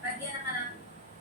Bagi anak-anak,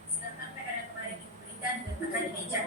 silakan PKR yang kemarin ibu berikan diletakkan di meja.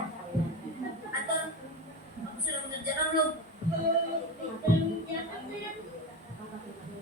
Atau kamu sudah mengerjakan belum?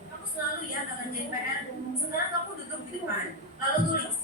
Kamu selalu ya nggak ngerjain PR. Sekarang kamu duduk di depan, lalu tulis.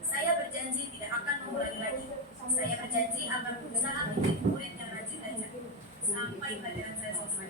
Saya berjanji tidak akan mengulangi lagi. Saya berjanji akan berusaha menjadi murid yang rajin belajar sampai pelajaran saya selesai.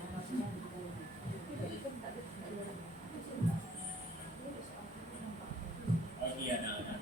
Pagi anak-anak,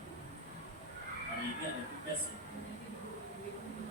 hari ini ada tugas ya.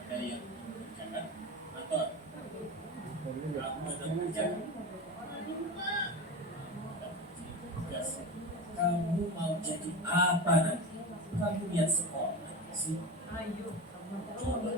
Ada yang mengerjakan atau kamu ada mengerjakan? Tugas. Kamu mau jadi apa nanti? Kamu lihat sekolah sih. Coba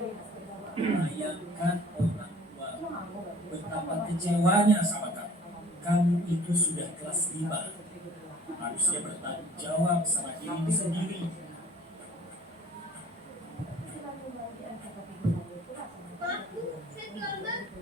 bayangkan orang tua betapa kecewanya sama kamu. Kamu itu sudah kelas 5. Harusnya bertanggung jawab sama diri sendiri.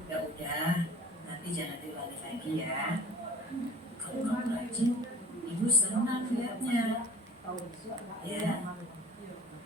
Ya udah, nanti jangan diulangi lagi ya. Kalau kamu rajin, ibu senang lihatnya. Ya,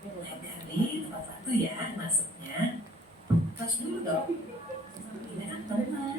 lain kali tepat waktu ya masuknya. Tos dulu dong. Ini kan teman.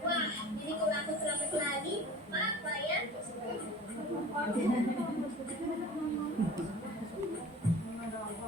Wah, ini aku selamat lagi. Maaf Pak ya.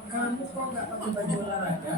Kamu kok nggak pakai baju olahraga?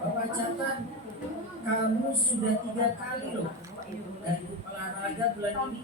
Bapak catat, kamu sudah 3 kali loh nggak ikut olahraga bulan ini.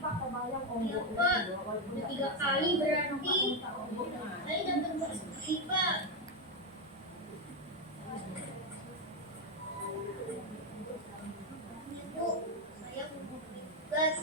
Ya Pak, udah 3 kali berarti saya dapat posisi Pak. Bu, saya mau tugas.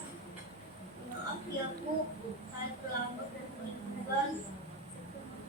Maaf ya Bu, saya terlambat untuk tugas.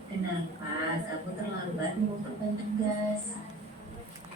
Kenapa kamu terlambat mengumpulkan tugas?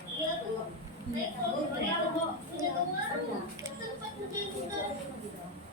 Iya Bu, saya kalau punya kemarin sempat ngerjain tugas.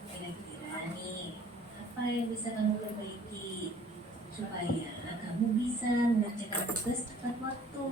Kira-kira nih, apa yang bisa kamu perbaiki supaya kamu bisa mengerjakan tugas tepat waktu?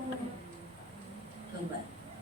Coba,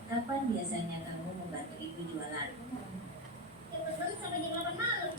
kapan biasanya kamu membantu ibu jualan? Yang penting sampai jam 8 malam.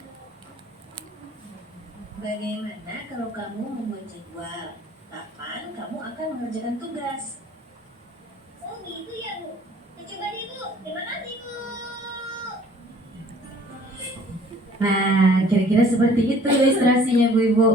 Bagaimana kalau kamu membuat jadwal? Kapan kamu akan mengerjakan tugas? Oh gitu ya Bu. Saya coba deh Bu. Terima kasih Bu. Nah, kira-kira seperti itu ilustrasinya Bu Ibu.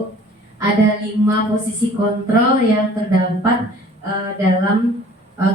Ada 5 posisi kontrol yang terdapat dalam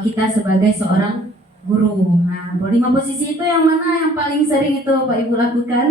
kita sebagai seorang guru. Nah, 5 posisi itu yang mana yang paling sering itu Pak Ibu lakukan?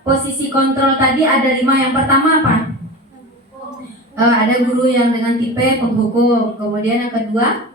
Posisi kontrol tadi ada 5. Yang pertama apa? Ada guru yang dengan tipe penghukum. Kemudian yang kedua,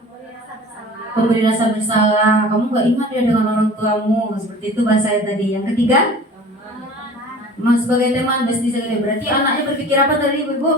pemberi rasa bersalah. Kamu gak ingat ya dengan orang tuamu. Seperti itu bahasa tadi. Yang ketiga, sebagai teman pasti sekali. Berarti anaknya berpikir apa tadi Ibu?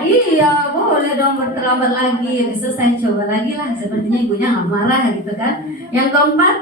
Iya, boleh dong berterlambat lagi. Bisa saya coba lagi lah. Sepertinya ibunya nggak marah gitu kan. Yang keempat,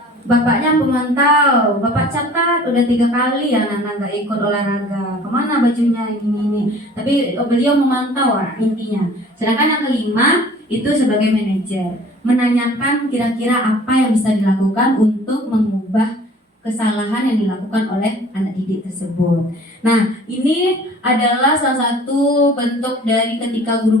bapaknya pemantau. Bapak catat udah 3 kali ya Nana nggak ikut olahraga. Kemana bajunya ini. Tapi beliau memantau intinya. Sedangkan yang kelima itu sebagai manajer, menanyakan kira-kira apa yang bisa dilakukan untuk mengubah kesalahan yang dilakukan oleh anak didik tersebut. Nah, ini adalah salah satu bentuk dari ketika guru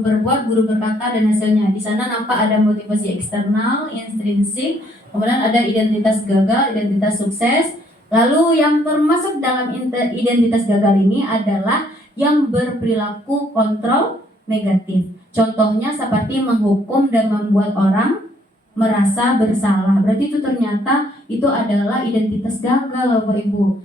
berbuat, guru berkata dan hasilnya. Di sana nampak ada motivasi eksternal, intrinsik, kemudian ada identitas gagal, identitas sukses. Lalu yang termasuk dalam identitas gagal ini adalah yang berperilaku kontrol negatif. Contohnya seperti menghukum dan membuat orang merasa bersalah. Berarti itu ternyata itu adalah identitas gagal Bapak Ibu.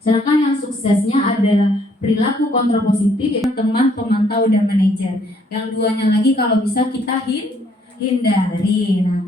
Sedangkan yang suksesnya adalah perilaku kontrol positif, yaitu teman, pemantau, dan manajer. Yang duanya lagi kalau bisa kita hindari. Nah,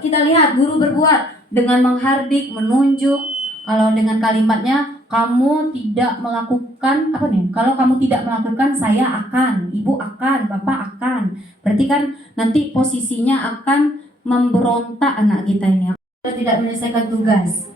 kita lihat guru berbuat dengan menghardik, menunjuk. Kalau dengan kalimatnya kamu tidak melakukan apa nih? Kalau kamu tidak melakukan, saya akan, ibu akan, bapak akan. Berarti kan nanti posisinya akan memberontak anak kita ini. Kita tidak menyelesaikan tugas.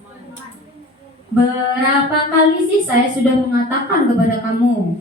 Berapa kali sih saya sudah mengatakan kepada kamu?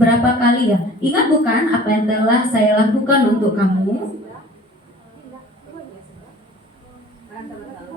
Berapa kali ya? Ingat bukan apa yang telah saya lakukan untuk kamu?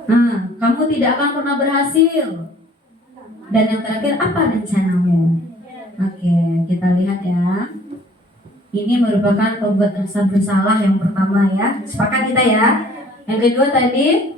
Nah, kamu tidak akan pernah berhasil. Dan yang terakhir, apa rencanamu? Oke, kita lihat ya. Ini merupakan pembuat rasa bersalah yang pertama ya. Sepakat kita ya. Yang kedua tadi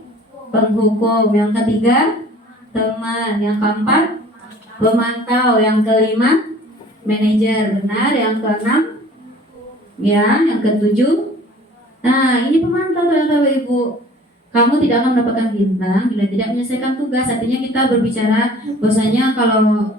penghukum. Yang ketiga teman. Yang keempat pemantau. Yang kelima manajer. Benar. Yang keenam ya. Yang ketujuh. Nah, ini pemantau ternyata Ibu. Kamu tidak akan mendapatkan bintang bila tidak menyelesaikan tugas. Artinya kita berbicara bahwasanya kalau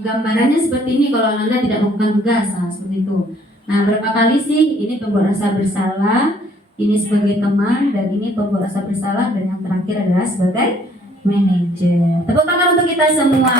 gambarannya seperti ini, kalau Anda tidak melakukan tugas, nah seperti itu. Nah, berapa kali sih ini pembuat rasa bersalah, ini sebagai teman, dan ini pembuat rasa bersalah, dan yang terakhir adalah sebagai manajer. Tepuk tangan untuk kita semua.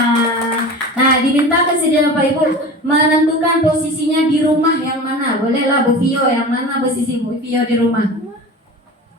Nah, diminta kesediaan Bapak Ibu menentukan posisinya di rumah yang mana. Bolehlah Bu Vio, yang mana posisi Bu Vio di rumah?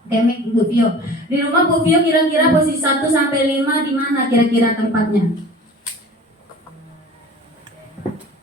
Kemik Bu Vio. Di rumah Bu Vio kira-kira posisi 1 sampai 5 di mana kira-kira tempatnya?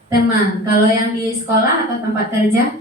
Teman, kalau yang di sekolah atau tempat kerja?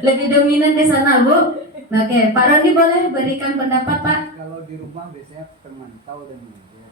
Lebih dominan ke sana, Bu. Oke, Pak Roni boleh berikan pendapat, Pak? Kalau di rumah biasanya pemantau dan manajer.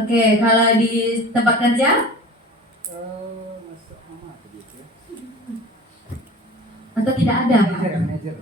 Oke, kalau di tempat kerja? Masuk sama apa gitu ya? Atau tidak ada? Manajer.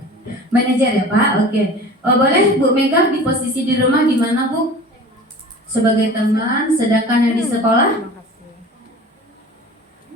Manajer ya Pak, oke. Boleh Bu Mega di posisi di rumah di mana Bu? Sebagai teman, sedangkan yang di sekolah?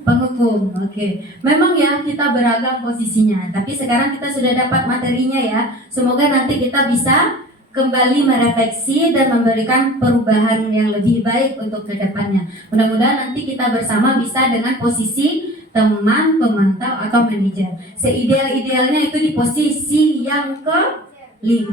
Penghukum, oke. Memang ya kita beragam posisinya, tapi sekarang kita sudah dapat materinya ya. Semoga nanti kita bisa kembali merefleksi dan memberikan perubahan yang lebih baik untuk kedepannya. Mudah-mudahan nanti kita bersama bisa dengan posisi teman, pemantau atau manajer. Seideal-idealnya itu di posisi yang ke-5.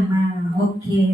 Oke.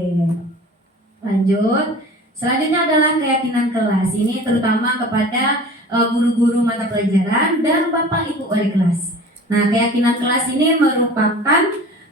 Lanjut. Selanjutnya adalah keyakinan kelas. Ini terutama kepada guru-guru mata pelajaran dan Bapak Ibu wali kelas. Nah, keyakinan kelas ini merupakan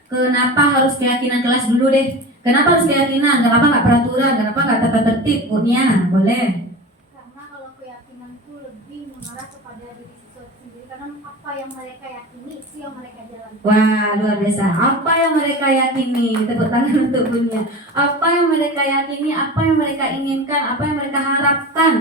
kenapa harus keyakinan kelas dulu deh. Kenapa harus keyakinan? Kenapa nggak peraturan? Kenapa nggak tata tertib? Bu Nia, boleh. Karena kalau keyakinan itu lebih mengarah kepada diri siswa sendiri, karena apa yang mereka yakini itu yang mereka jalankan. Wah, luar biasa. Apa yang mereka yakini? Tepuk tangan untuk Bu Nia. Apa yang mereka yakini? Apa yang mereka inginkan? Apa yang mereka harapkan?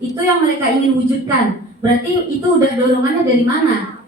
Itu yang mereka ingin wujudkan. Berarti itu udah dorongannya dari mana?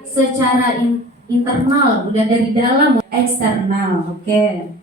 Secara internal, udah dari dalam, eksternal. Oke.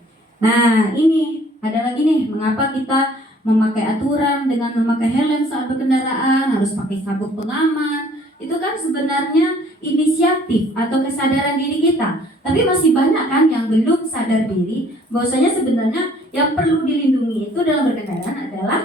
Nah, ini ada lagi nih, mengapa kita memakai aturan dengan memakai helm saat berkendaraan, harus pakai sabuk pengaman. Itu kan sebenarnya inisiatif atau kesadaran diri kita. Tapi masih banyak kan yang belum sadar diri bahwasanya sebenarnya yang perlu dilindungi itu dalam berkendaraan adalah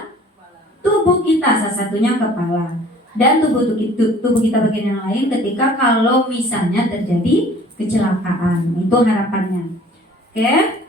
tubuh kita, salah satunya kepala, dan tubuh kita bagian yang lain ketika kalau misalnya terjadi kecelakaan. Itu harapannya. Oke.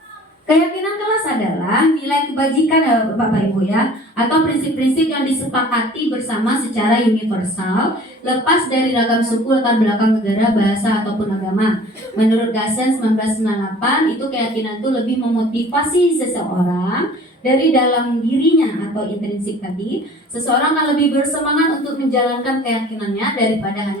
Keyakinan kelas adalah nilai kebajikan ya Bapak Ibu ya, atau prinsip-prinsip yang disepakati bersama secara universal, lepas dari ragam suku, latar belakang negara, bahasa ataupun agama. Menurut Gassen 1998, itu keyakinan itu lebih memotivasi seseorang dari dalam dirinya atau intrinsik tadi. Seseorang akan lebih bersemangat untuk menjalankan keyakinannya daripada hanya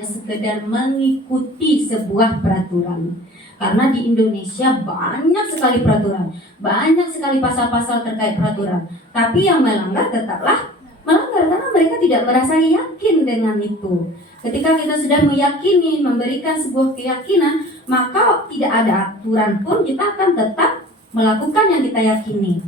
sekedar mengikuti sebuah peraturan. Karena di Indonesia banyak sekali peraturan, banyak sekali pasal-pasal terkait peraturan. Tapi yang melanggar tetaplah melanggar karena mereka tidak merasa yakin dengan itu. Ketika kita sudah meyakini, memberikan sebuah keyakinan, maka tidak ada aturan pun kita akan tetap melakukan yang kita yakini,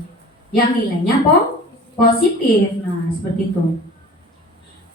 yang nilainya positif. Nah, seperti itu.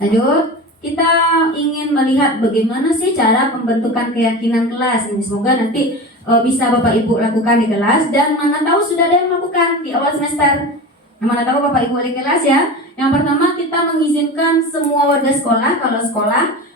Lanjut. Kita ingin melihat bagaimana sih cara pembentukan keyakinan kelas ini. Semoga nanti bisa Bapak Ibu lakukan di kelas, dan mana tahu sudah ada yang melakukan di awal semester. Yang mana tahu Bapak Ibu wali kelas ya. Yang pertama, kita mengizinkan semua warga sekolah,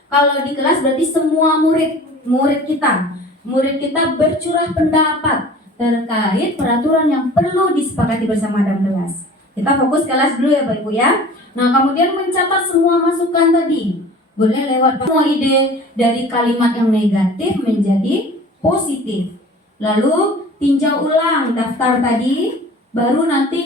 kalau di kelas berarti semua murid kita bercurah pendapat terkait peraturan yang perlu disepakati bersama dalam kelas. Kita fokus kelas dulu ya Bapak Ibu ya. Nah, kemudian mencatat semua masukan tadi. Boleh lewat semua ide dari kalimat yang negatif menjadi positif. Lalu tinjau ulang daftar tadi, baru nanti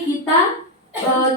kita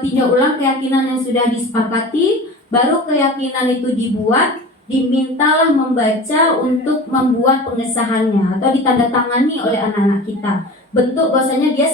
tinjau ulang keyakinan yang sudah disepakati, baru keyakinan itu dibuat, dimintalah membaca untuk membuat pengesahannya atau ditandatangani oleh anak-anak kita. Bentuk bahwasanya dia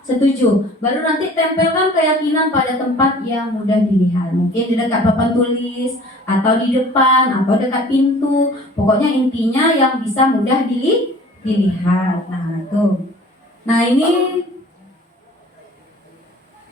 setuju. Baru nanti tempelkan keyakinan pada tempat yang mudah dilihat. Mungkin di dekat papan tulis, atau di depan, atau dekat pintu. Pokoknya intinya yang bisa mudah dilihat. Nah, itu. Nah, ini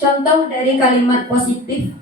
contoh dari kalimat positif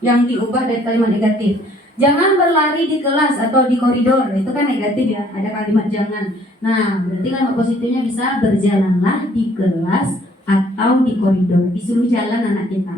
yang diubah dari kalimat negatif. Jangan berlari di kelas atau di koridor. Itu kan negatif ya, ada kalimat jangan. Nah, berarti kalimat positifnya bisa berjalanlah di kelas atau di koridor, disuruh jalan anak kita.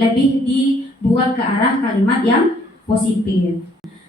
Lebih dibuat ke arah kalimat yang positif.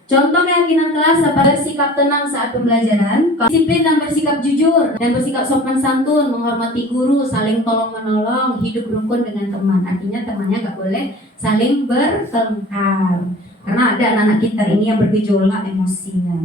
Contoh keyakinan kelas apa? Bersikap tenang saat pembelajaran, disiplin dan bersikap jujur, dan bersikap sopan santun, menghormati guru, saling tolong menolong, hidup rukun dengan teman. Artinya temannya gak boleh saling bertengkar, karena ada anak-anak kita ini yang bergejolak emosinya.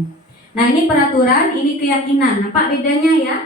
Nah, ini peraturan, ini keyakinan. Nampak bedanya ya?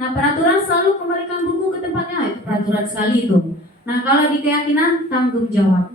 Nah, peraturan selalu kembalikan buku ke tempatnya, itu peraturan sekali itu. Nah, kalau di keyakinan tanggung jawab.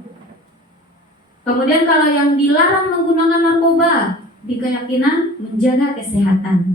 Kemudian kalau yang dilarang menggunakan narkoba, di keyakinan menjaga kesehatan.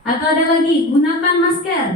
Atau ada lagi gunakan masker.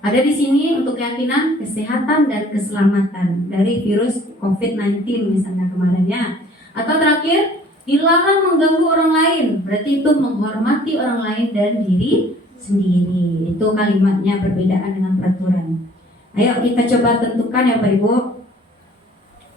Ada di sini untuk keyakinan kesehatan dan keselamatan dari virus COVID-19 misalnya kemarin ya. Atau terakhir, dilarang mengganggu orang lain. Berarti itu menghormati orang lain dan diri sendiri. Itu kalimatnya perbedaan dengan peraturan. Ayo kita coba tentukan ya Pak Ibu.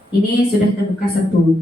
Ini sudah terbuka satu.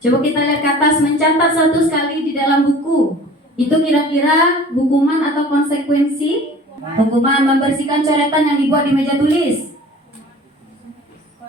Coba kita lihat ke atas, mencatat satu sekali di dalam buku. Itu kira-kira hukuman atau konsekuensi? Hukuman membersihkan coretan yang dibuat di meja tulis.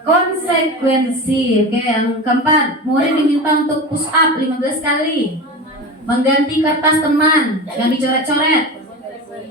Konsekuensi. Oke, yang keempat, murid diminta untuk push up 15 kali. Mengganti kertas teman yang dicoret-coret.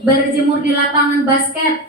Berjemur di lapangan basket.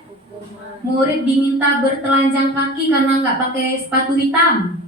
Murid diminta bertelanjang kaki karena nggak pakai sepatu hitam.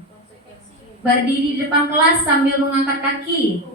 Berdiri di depan kelas sambil mengangkat kaki.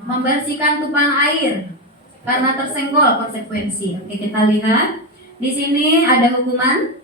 Membersihkan tumpahan air karena tersenggol, konsekuensi. Oke, kita lihat. Di sini ada hukuman.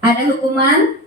Ada hukuman.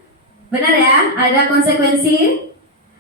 Benar ya? Ada konsekuensi.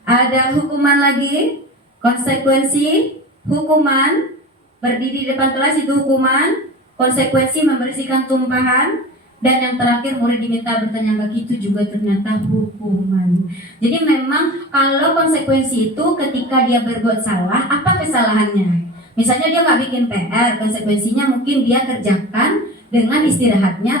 Ada hukuman lagi. Konsekuensi, hukuman. Berdiri di depan kelas itu hukuman. Konsekuensi membersihkan tumpahan. Dan yang terakhir murid diminta bertanya kaki itu juga ternyata hukuman. Jadi memang kalau konsekuensi itu ketika dia berbuat salah, apa kesalahannya? Misalnya dia nggak bikin PR, konsekuensinya mungkin dia kerjakan dengan istirahatnya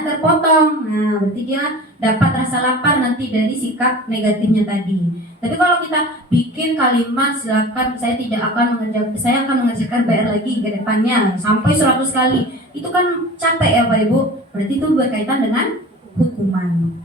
terpotong. Nah, berarti dia dapat rasa lapar nanti dari sikap negatifnya tadi. Tapi kalau kita bikin kalimat silakan saya akan mengerjakan PR lagi ke depannya sampai 100 kali. Itu kan capek ya Pak Ibu. Berarti itu berkaitan dengan hukuman.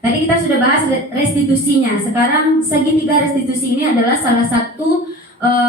Tadi kita sudah bahas restitusinya. Sekarang segitiga restitusi ini adalah salah satu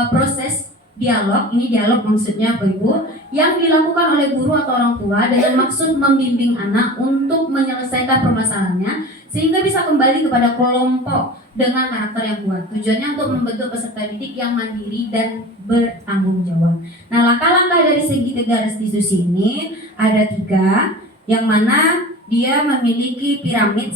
proses dialog. Ini dialog maksudnya Bapak Ibu, yang dilakukan oleh guru atau orang tua dengan maksud membimbing anak untuk menyelesaikan permasalahannya sehingga bisa kembali kepada kelompok dengan karakter yang kuat. Tujuannya untuk membentuk peserta didik yang mandiri dan bertanggung jawab. Nah, langkah-langkah dari segitiga restitusi ini ada 3, yang mana dia memiliki piramid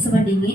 seperti ini.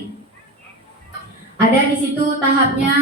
Ada di situ tahapnya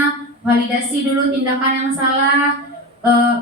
validasi dulu tindakan yang salah.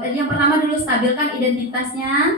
Yang pertama dulu stabilkan identitasnya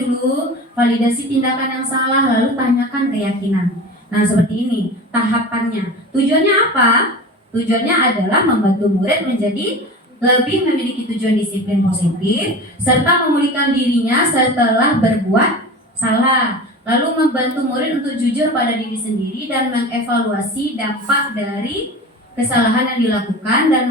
dulu, validasi tindakan yang salah, lalu tanyakan keyakinan. Nah, seperti ini tahapannya. Tujuannya apa? Tujuannya adalah membantu murid menjadi lebih memiliki tujuan disiplin positif serta memulihkan dirinya setelah berbuat salah. Lalu membantu murid untuk jujur pada diri sendiri dan mengevaluasi dampak dari kesalahan yang dilakukan dan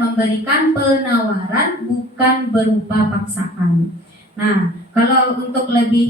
memberikan penawaran bukan berupa paksaan. Nah, kalau untuk lebih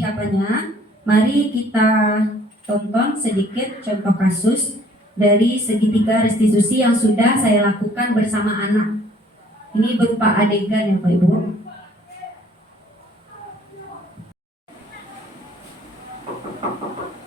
mari kita tonton sedikit contoh kasus dari segitiga restitusi yang sudah saya lakukan bersama anak. Ini berupa adegan ya Pak Ibu.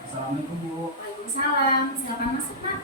Assalamualaikum Bu. Waalaikumsalam. Silakan masuk, Nak.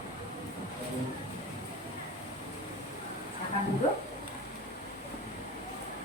Silakan duduk.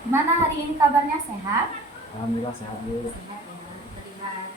Gimana hari ini kabarnya, sehat? Alhamdulillah sehat Bu. Sehat ya. Terlihat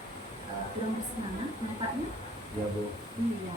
kurang bersemangat nampaknya. Ya Bu. Iya.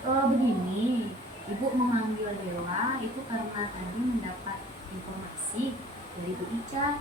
Begini, Ibu memanggil Dewa itu karena tadi mendapat informasi dari Bu Ica.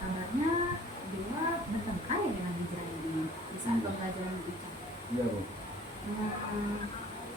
Kabarnya Dewa bertengkar ya dengan Hijrah ini di saat pembelajaran Bu Ica. Iya Bu.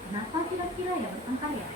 Kenapa kira-kira ya bertengkar ya?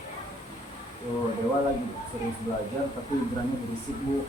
Oh, Dewa lagi serius belajar tapi hijrahnya berisik Bu.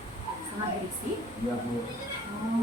Sangat berisik. Iya Bu.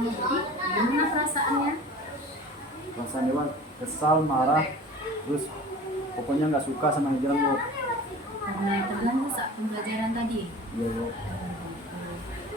Jadi gimana perasaannya? Perasaan Dewa kesal, marah, terus pokoknya nggak suka sama hijrah Bu. Karena terganggu saat pembelajaran tadi. Iya Bu.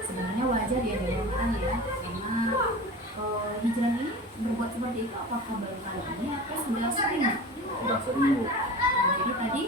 Sebenarnya wajar ya Dewa ya, karena Hijrah ini berbuat seperti itu apakah baru kali ini atau sudah sering? Sudah sering Bu. Jadi tadi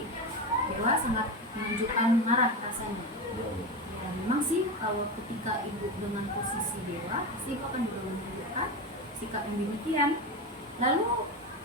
Dewa sangat menunjukkan marah rasanya. Iya Bu. Ya memang sih kalau ketika ibu dengan posisi Dewa, pasti ibu akan juga menunjukkan sikap yang demikian. Lalu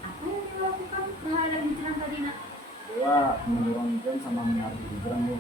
apa yang Dewa lakukan terhadap Hijrah tadi nak? Dewa mendorong hijrah sama menarik hijrah Bu.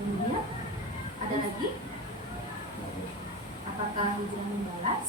Kemudian ada lagi? Ya, Bu. Apakah Hijrah membalas?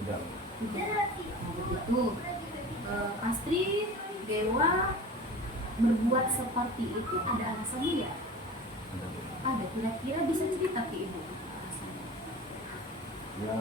Tidak. Tidak. Nah begitu. Pasti Dewa berbuat seperti itu ada alasannya ya? Ada Bu. Ada, kira-kira bisa cerita ke ibu alasannya? Ya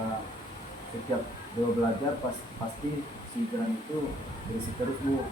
setiap Dewa belajar pasti si hijrah itu berisik terus Bu.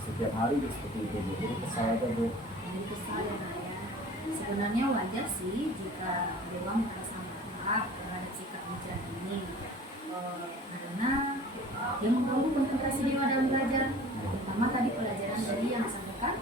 Setiap hari seperti itu Bu. Jadi kesal aja Bu. Jadi kesal ya Nak, ya. sebenarnya wajar sih jika dewa merasa marah terhadap sikap Hijrah ini, karena dia mengganggu konsentrasi dewa dalam belajar, terutama tadi pelajaran dari yang disampaikan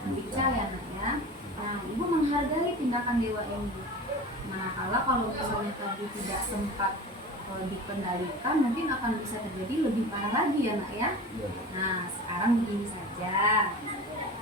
Ica ya nak ya. Nah, ibu menghargai tindakan dewa ini. Manakala kalau misalnya tadi tidak sempat dikendalikan, mungkin akan bisa terjadi lebih parah lagi ya nak ya. Nah, sekarang begini saja,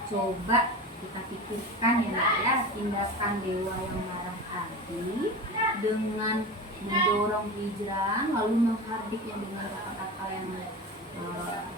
coba kita pikirkan ya nak ya, tindakan dewa yang marah tadi dengan mendorong Hijrah lalu menghardiknya dengan kata-kata yang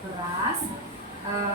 keras,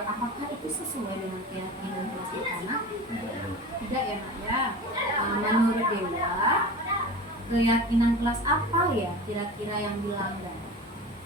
apakah itu sesuai dengan keyakinan kelas anak? Tidak ya nak ya. Menurut dewa, keyakinan kelas apa ya kira-kira yang dilanggar?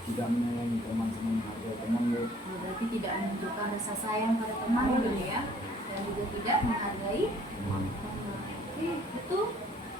Tidak menyayangi teman sama menghargai teman, Bu. Berarti tidak menunjukkan rasa sayang pada teman ya, dan juga tidak menghargai Teman. teman. Oke, itu.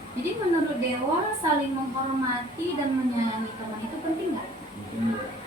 Jadi menurut dewa saling menghormati dan menyayangi teman itu penting nggak? Mungkin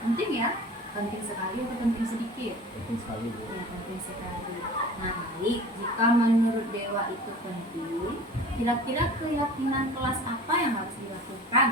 Penting ya? Penting sekali atau penting sedikit? penting sekali, Bu. Ya, penting sekali. Nah, baik, jika menurut dewa itu penting, kira-kira keyakinan kelas apa yang harus dilakukan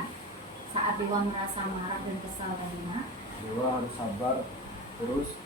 saat dewa merasa marah dan kesal tadi, Mak? Dewa harus sabar, terus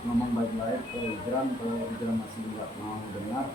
ngomong baik-baik ke Hijrah. Kalau Hijrah masih nggak mau dengar,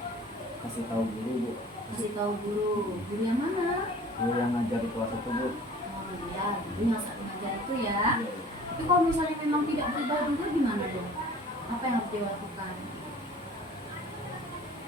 kasih tahu guru, Bu. Kasih tahu guru. Guru yang mana? Guru yang ngajar di kelas itu, Bu. Oh iya, guru yang saat mengajar itu ya. Iya. Tapi kalau misalnya memang tidak berubah juga gimana dong? Apa yang harus dewa lakukan?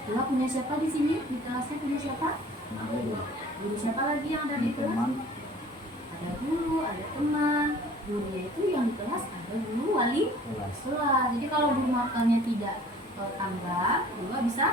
Dewa punya siapa di sini? Di kelasnya punya siapa? Nah, Bu. Guru siapa lagi yang ada di kelas? Teman, Ada guru, ada teman. Gurunya itu yang di kelas ada guru wali kelas. kelas. Jadi kalau guru makannya tidak tanggap, dewa bisa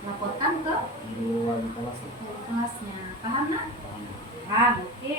laporkan ke Guru wali kelas, Bu. wali kelasnya. Paham nak? Paham. Paham, oke.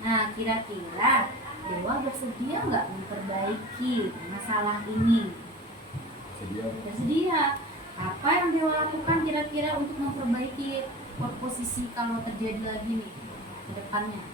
Nah, kira-kira dewa bersedia nggak memperbaiki masalah ini? Sedia, Bu. Bersedia. Apa yang dewa lakukan kira-kira untuk memperbaiki posisi kalau terjadi lagi nih ke depannya?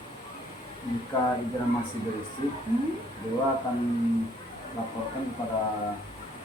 Jika Hijrah masih berisik, Hmm? Dewa akan laporkan kepada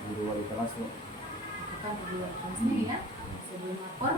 guru wali kelas, Bu. Lakukan kedua kelasnya ya. Sebelum lapor,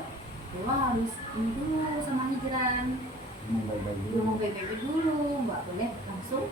dewa harus ini dulu sama Hijrah. Ngomong baik-baik dulu. Ngomong baik-baik dulu, nggak boleh langsung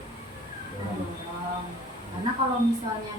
Dewa. dorong. Karena kalau misalnya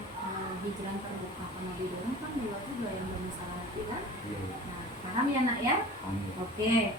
Hijrah terbuka sama didorong kan dewa juga yang bermasalah hati kan. Iya, Bu. Nah, paham ya nak ya? Paham, Bu. Oke.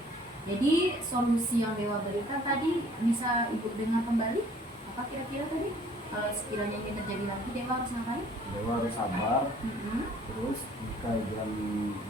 Jadi solusi yang dewa berikan tadi bisa ibu dengar kembali? Apa kira-kira tadi? Kalau sekiranya ini terjadi lagi, dewa harus ngapain? Dewa harus sabar. Mm-mm. Terus jika Hijrah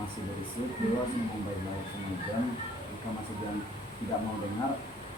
masih berisik, Dewa harus ngomong baik-baik sama Hijrah. Jika masih tidak mau dengar,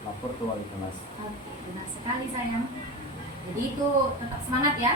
lapor ke wali kelas. Oke, benar sekali sayang. Jadi itu tetap semangat ya.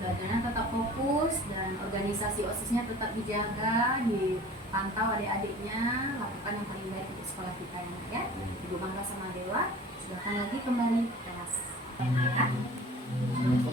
Belajarnya tetap fokus dan organisasi OSISnya tetap dijaga, dipantau adik-adiknya, lakukan yang paling baik untuk sekolah kita ya. Ibu bangga sama dewa. Silakan lagi kembali ke kelas. Ya.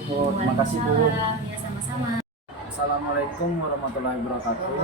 Bu, terima kasih, Bu. Waalaikumsalam. Ya, sama-sama. Assalamualaikum warahmatullahi wabarakatuh.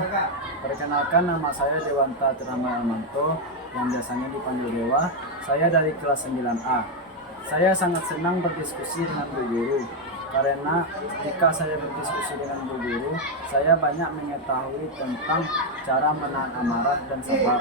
Perkenalkan, nama saya Dewanta Tirama Armanto yang biasanya dipanggil Dewa. Saya dari kelas 9A. Saya sangat senang berdiskusi dengan Bu Guru karena jika saya berdiskusi dengan Bu Guru, saya banyak mengetahui tentang cara menahan amarah dan sabar.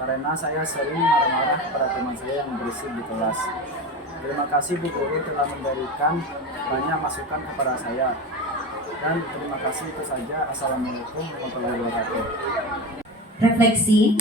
Karena saya sering marah-marah pada teman saya yang berisik di kelas. Terima kasih Bu Guru telah memberikan banyak masukan kepada saya. Dan terima kasih, itu saja. Assalamualaikum warahmatullahi wabarakatuh. Refleksi,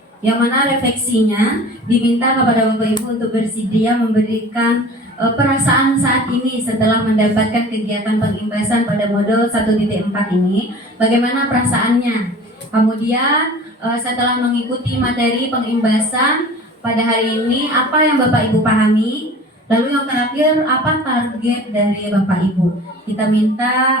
yang mana refleksinya diminta kepada Bapak Ibu untuk bersedia memberikan perasaan saat ini setelah mendapatkan kegiatan pengimbasan pada modul 1.4 ini. Bagaimana perasaannya? Kemudian setelah mengikuti materi pengimbasan pada hari ini, apa yang Bapak Ibu pahami? Lalu yang terakhir, apa target dari Bapak Ibu? Kita minta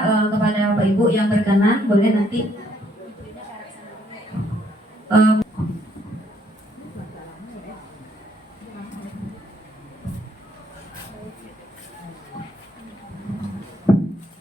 kepada Bapak Ibu yang berkenan, boleh nanti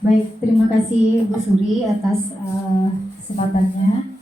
Baik, terima kasih Bu Suri atas kesempatannya.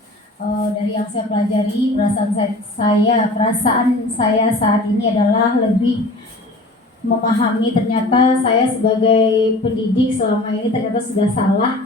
Dari yang saya pelajari, perasaan saya saat ini adalah lebih memahami ternyata saya sebagai pendidik selama ini ternyata sudah salah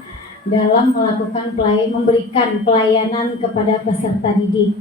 dalam melakukan memberikan pelayanan kepada peserta didik.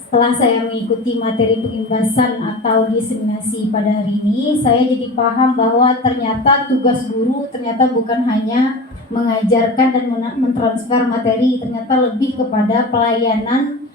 Setelah saya mengikuti materi pengimbasan atau diseminasi pada hari ini, saya jadi paham bahwa ternyata tugas guru ternyata bukan hanya mengajarkan dan mentransfer materi, ternyata lebih kepada pelayanan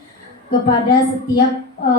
kepada setiap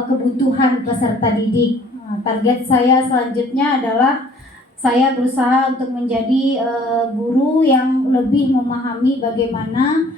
kebutuhan peserta didik. Target saya selanjutnya adalah saya berusaha untuk menjadi guru yang lebih memahami bagaimana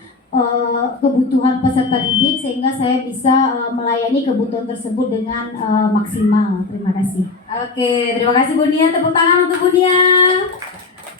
kebutuhan peserta didik sehingga saya bisa melayani kebutuhan tersebut dengan maksimal. Terima kasih. Oke, terima kasih Bu Nia. Tepuk tangan untuk Bu Nia.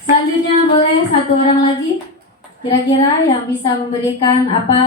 Selanjutnya boleh satu orang lagi kira-kira yang bisa memberikan apa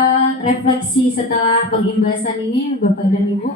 refleksi setelah pengimbasan ini Bapak dan Ibu.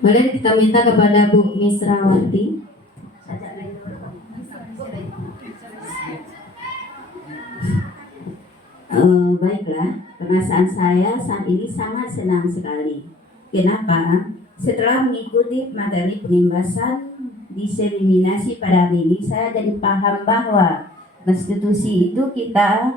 Boleh kita minta kepada Bu Misrawati. Baiklah, perasaan saya saat ini sangat senang sekali. Kenapa? Setelah mengikuti materi pengimbasan diseminasi pada hari ini, saya jadi paham bahwa konstitusi itu kita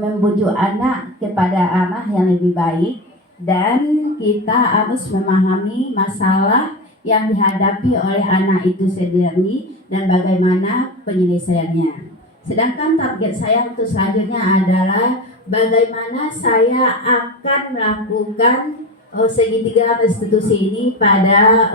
membujuk anak kepada arah yang lebih baik, dan kita harus memahami masalah yang dihadapi oleh anak itu sendiri dan bagaimana penyelesaiannya. Sedangkan target saya untuk selanjutnya adalah bagaimana saya akan melakukan segitiga restitusi ini pada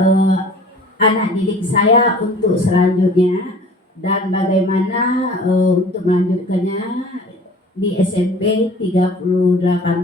anak didik saya untuk selanjutnya, dan bagaimana untuk melanjutkannya di SMP 38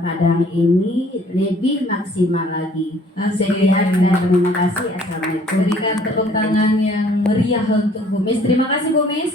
Padang ini lebih maksimal lagi. Sekian dan terima kasih. Assalamualaikum. Berikan tepuk tangan yang meriah untuk Bu Mis. Terima kasih Bu Mis.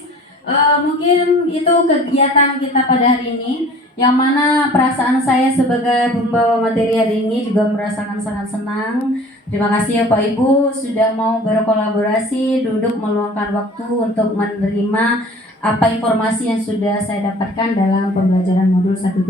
Mungkin itu kegiatan kita pada hari ini, yang mana perasaan saya sebagai pembawa materi hari ini juga merasakan sangat senang. Terima kasih ya Pak Ibu sudah mau berkolaborasi, duduk meluangkan waktu untuk menerima apa informasi yang sudah saya dapatkan dalam pembelajaran modul 1.4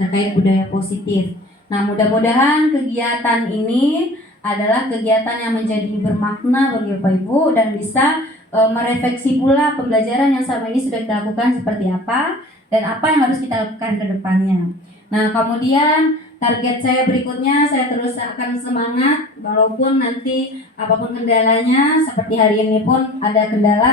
terkait budaya positif. Nah, mudah-mudahan kegiatan ini adalah kegiatan yang menjadi bermakna bagi Bapak Ibu dan bisa merefleksi pula pembelajaran yang selama ini sudah kita lakukan seperti apa dan apa yang harus kita lakukan ke depannya. Nah, kemudian target saya berikutnya, saya terus akan semangat walaupun nanti apapun kendalanya, seperti hari ini pun ada kendala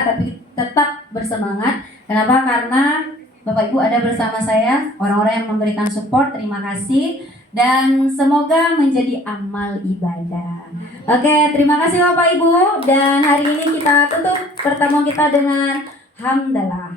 tapi tetap bersemangat. Kenapa? Karena Bapak Ibu ada bersama saya, orang-orang yang memberikan support. Terima kasih. Dan semoga menjadi amal ibadah. Oke, terima kasih Bapak Ibu. Dan hari ini kita tutup pertemuan kita dengan hamdalah.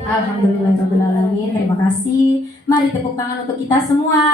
Alhamdulillahirrahmanirrahim. Terima kasih. Mari tepuk tangan untuk kita semua.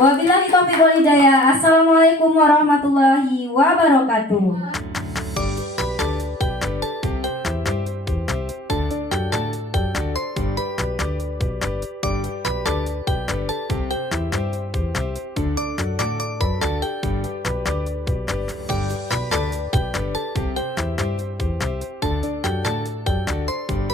Wabillahi taufiq wal hidayah. Assalamualaikum warahmatullahi wabarakatuh.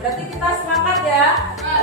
Berarti kita semangat ya.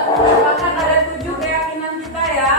Semangat, ada 7 keyakinan kita ya.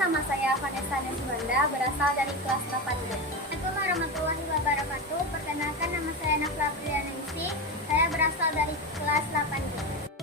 nama saya Vanessa Nesmanda, berasal dari kelas 8D. Assalamualaikum warahmatullahi wabarakatuh. Perkenalkan, nama saya Nafla Priyaningsi. Saya berasal dari kelas 8D.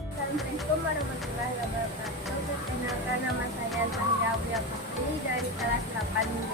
Assalamualaikum warahmatullahi wabarakatuh. Perkenalkan, nama saya Sandra Buya Fakri dari kelas 8D.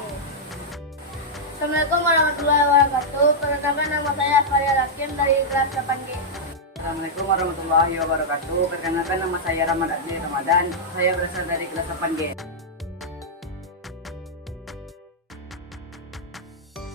Assalamualaikum warahmatullahi wabarakatuh. Perkenalkan, nama saya Faria Rakim dari kelas 8D. Assalamualaikum warahmatullahi wabarakatuh. Perkenalkan, nama saya Rahmat Adli Ramadan. Saya berasal dari kelas 8G.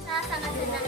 Saya sangat senang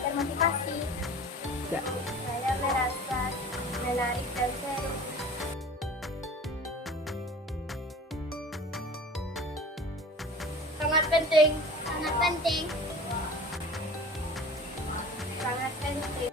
termotivasi. Ya. Saya merasa menarik dan seru. Sangat penting. Sangat penting. Sangat penting.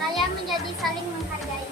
Saya menjadi saling menghargai.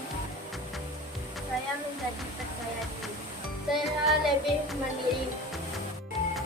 Saya menjadi percaya diri. Saya lebih mandiri.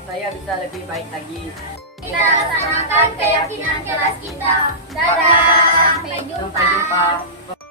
Saya bisa lebih baik lagi. Kita laksanakan keyakinan kelas kita. Dadah, sampai jumpa. Sampai jumpa.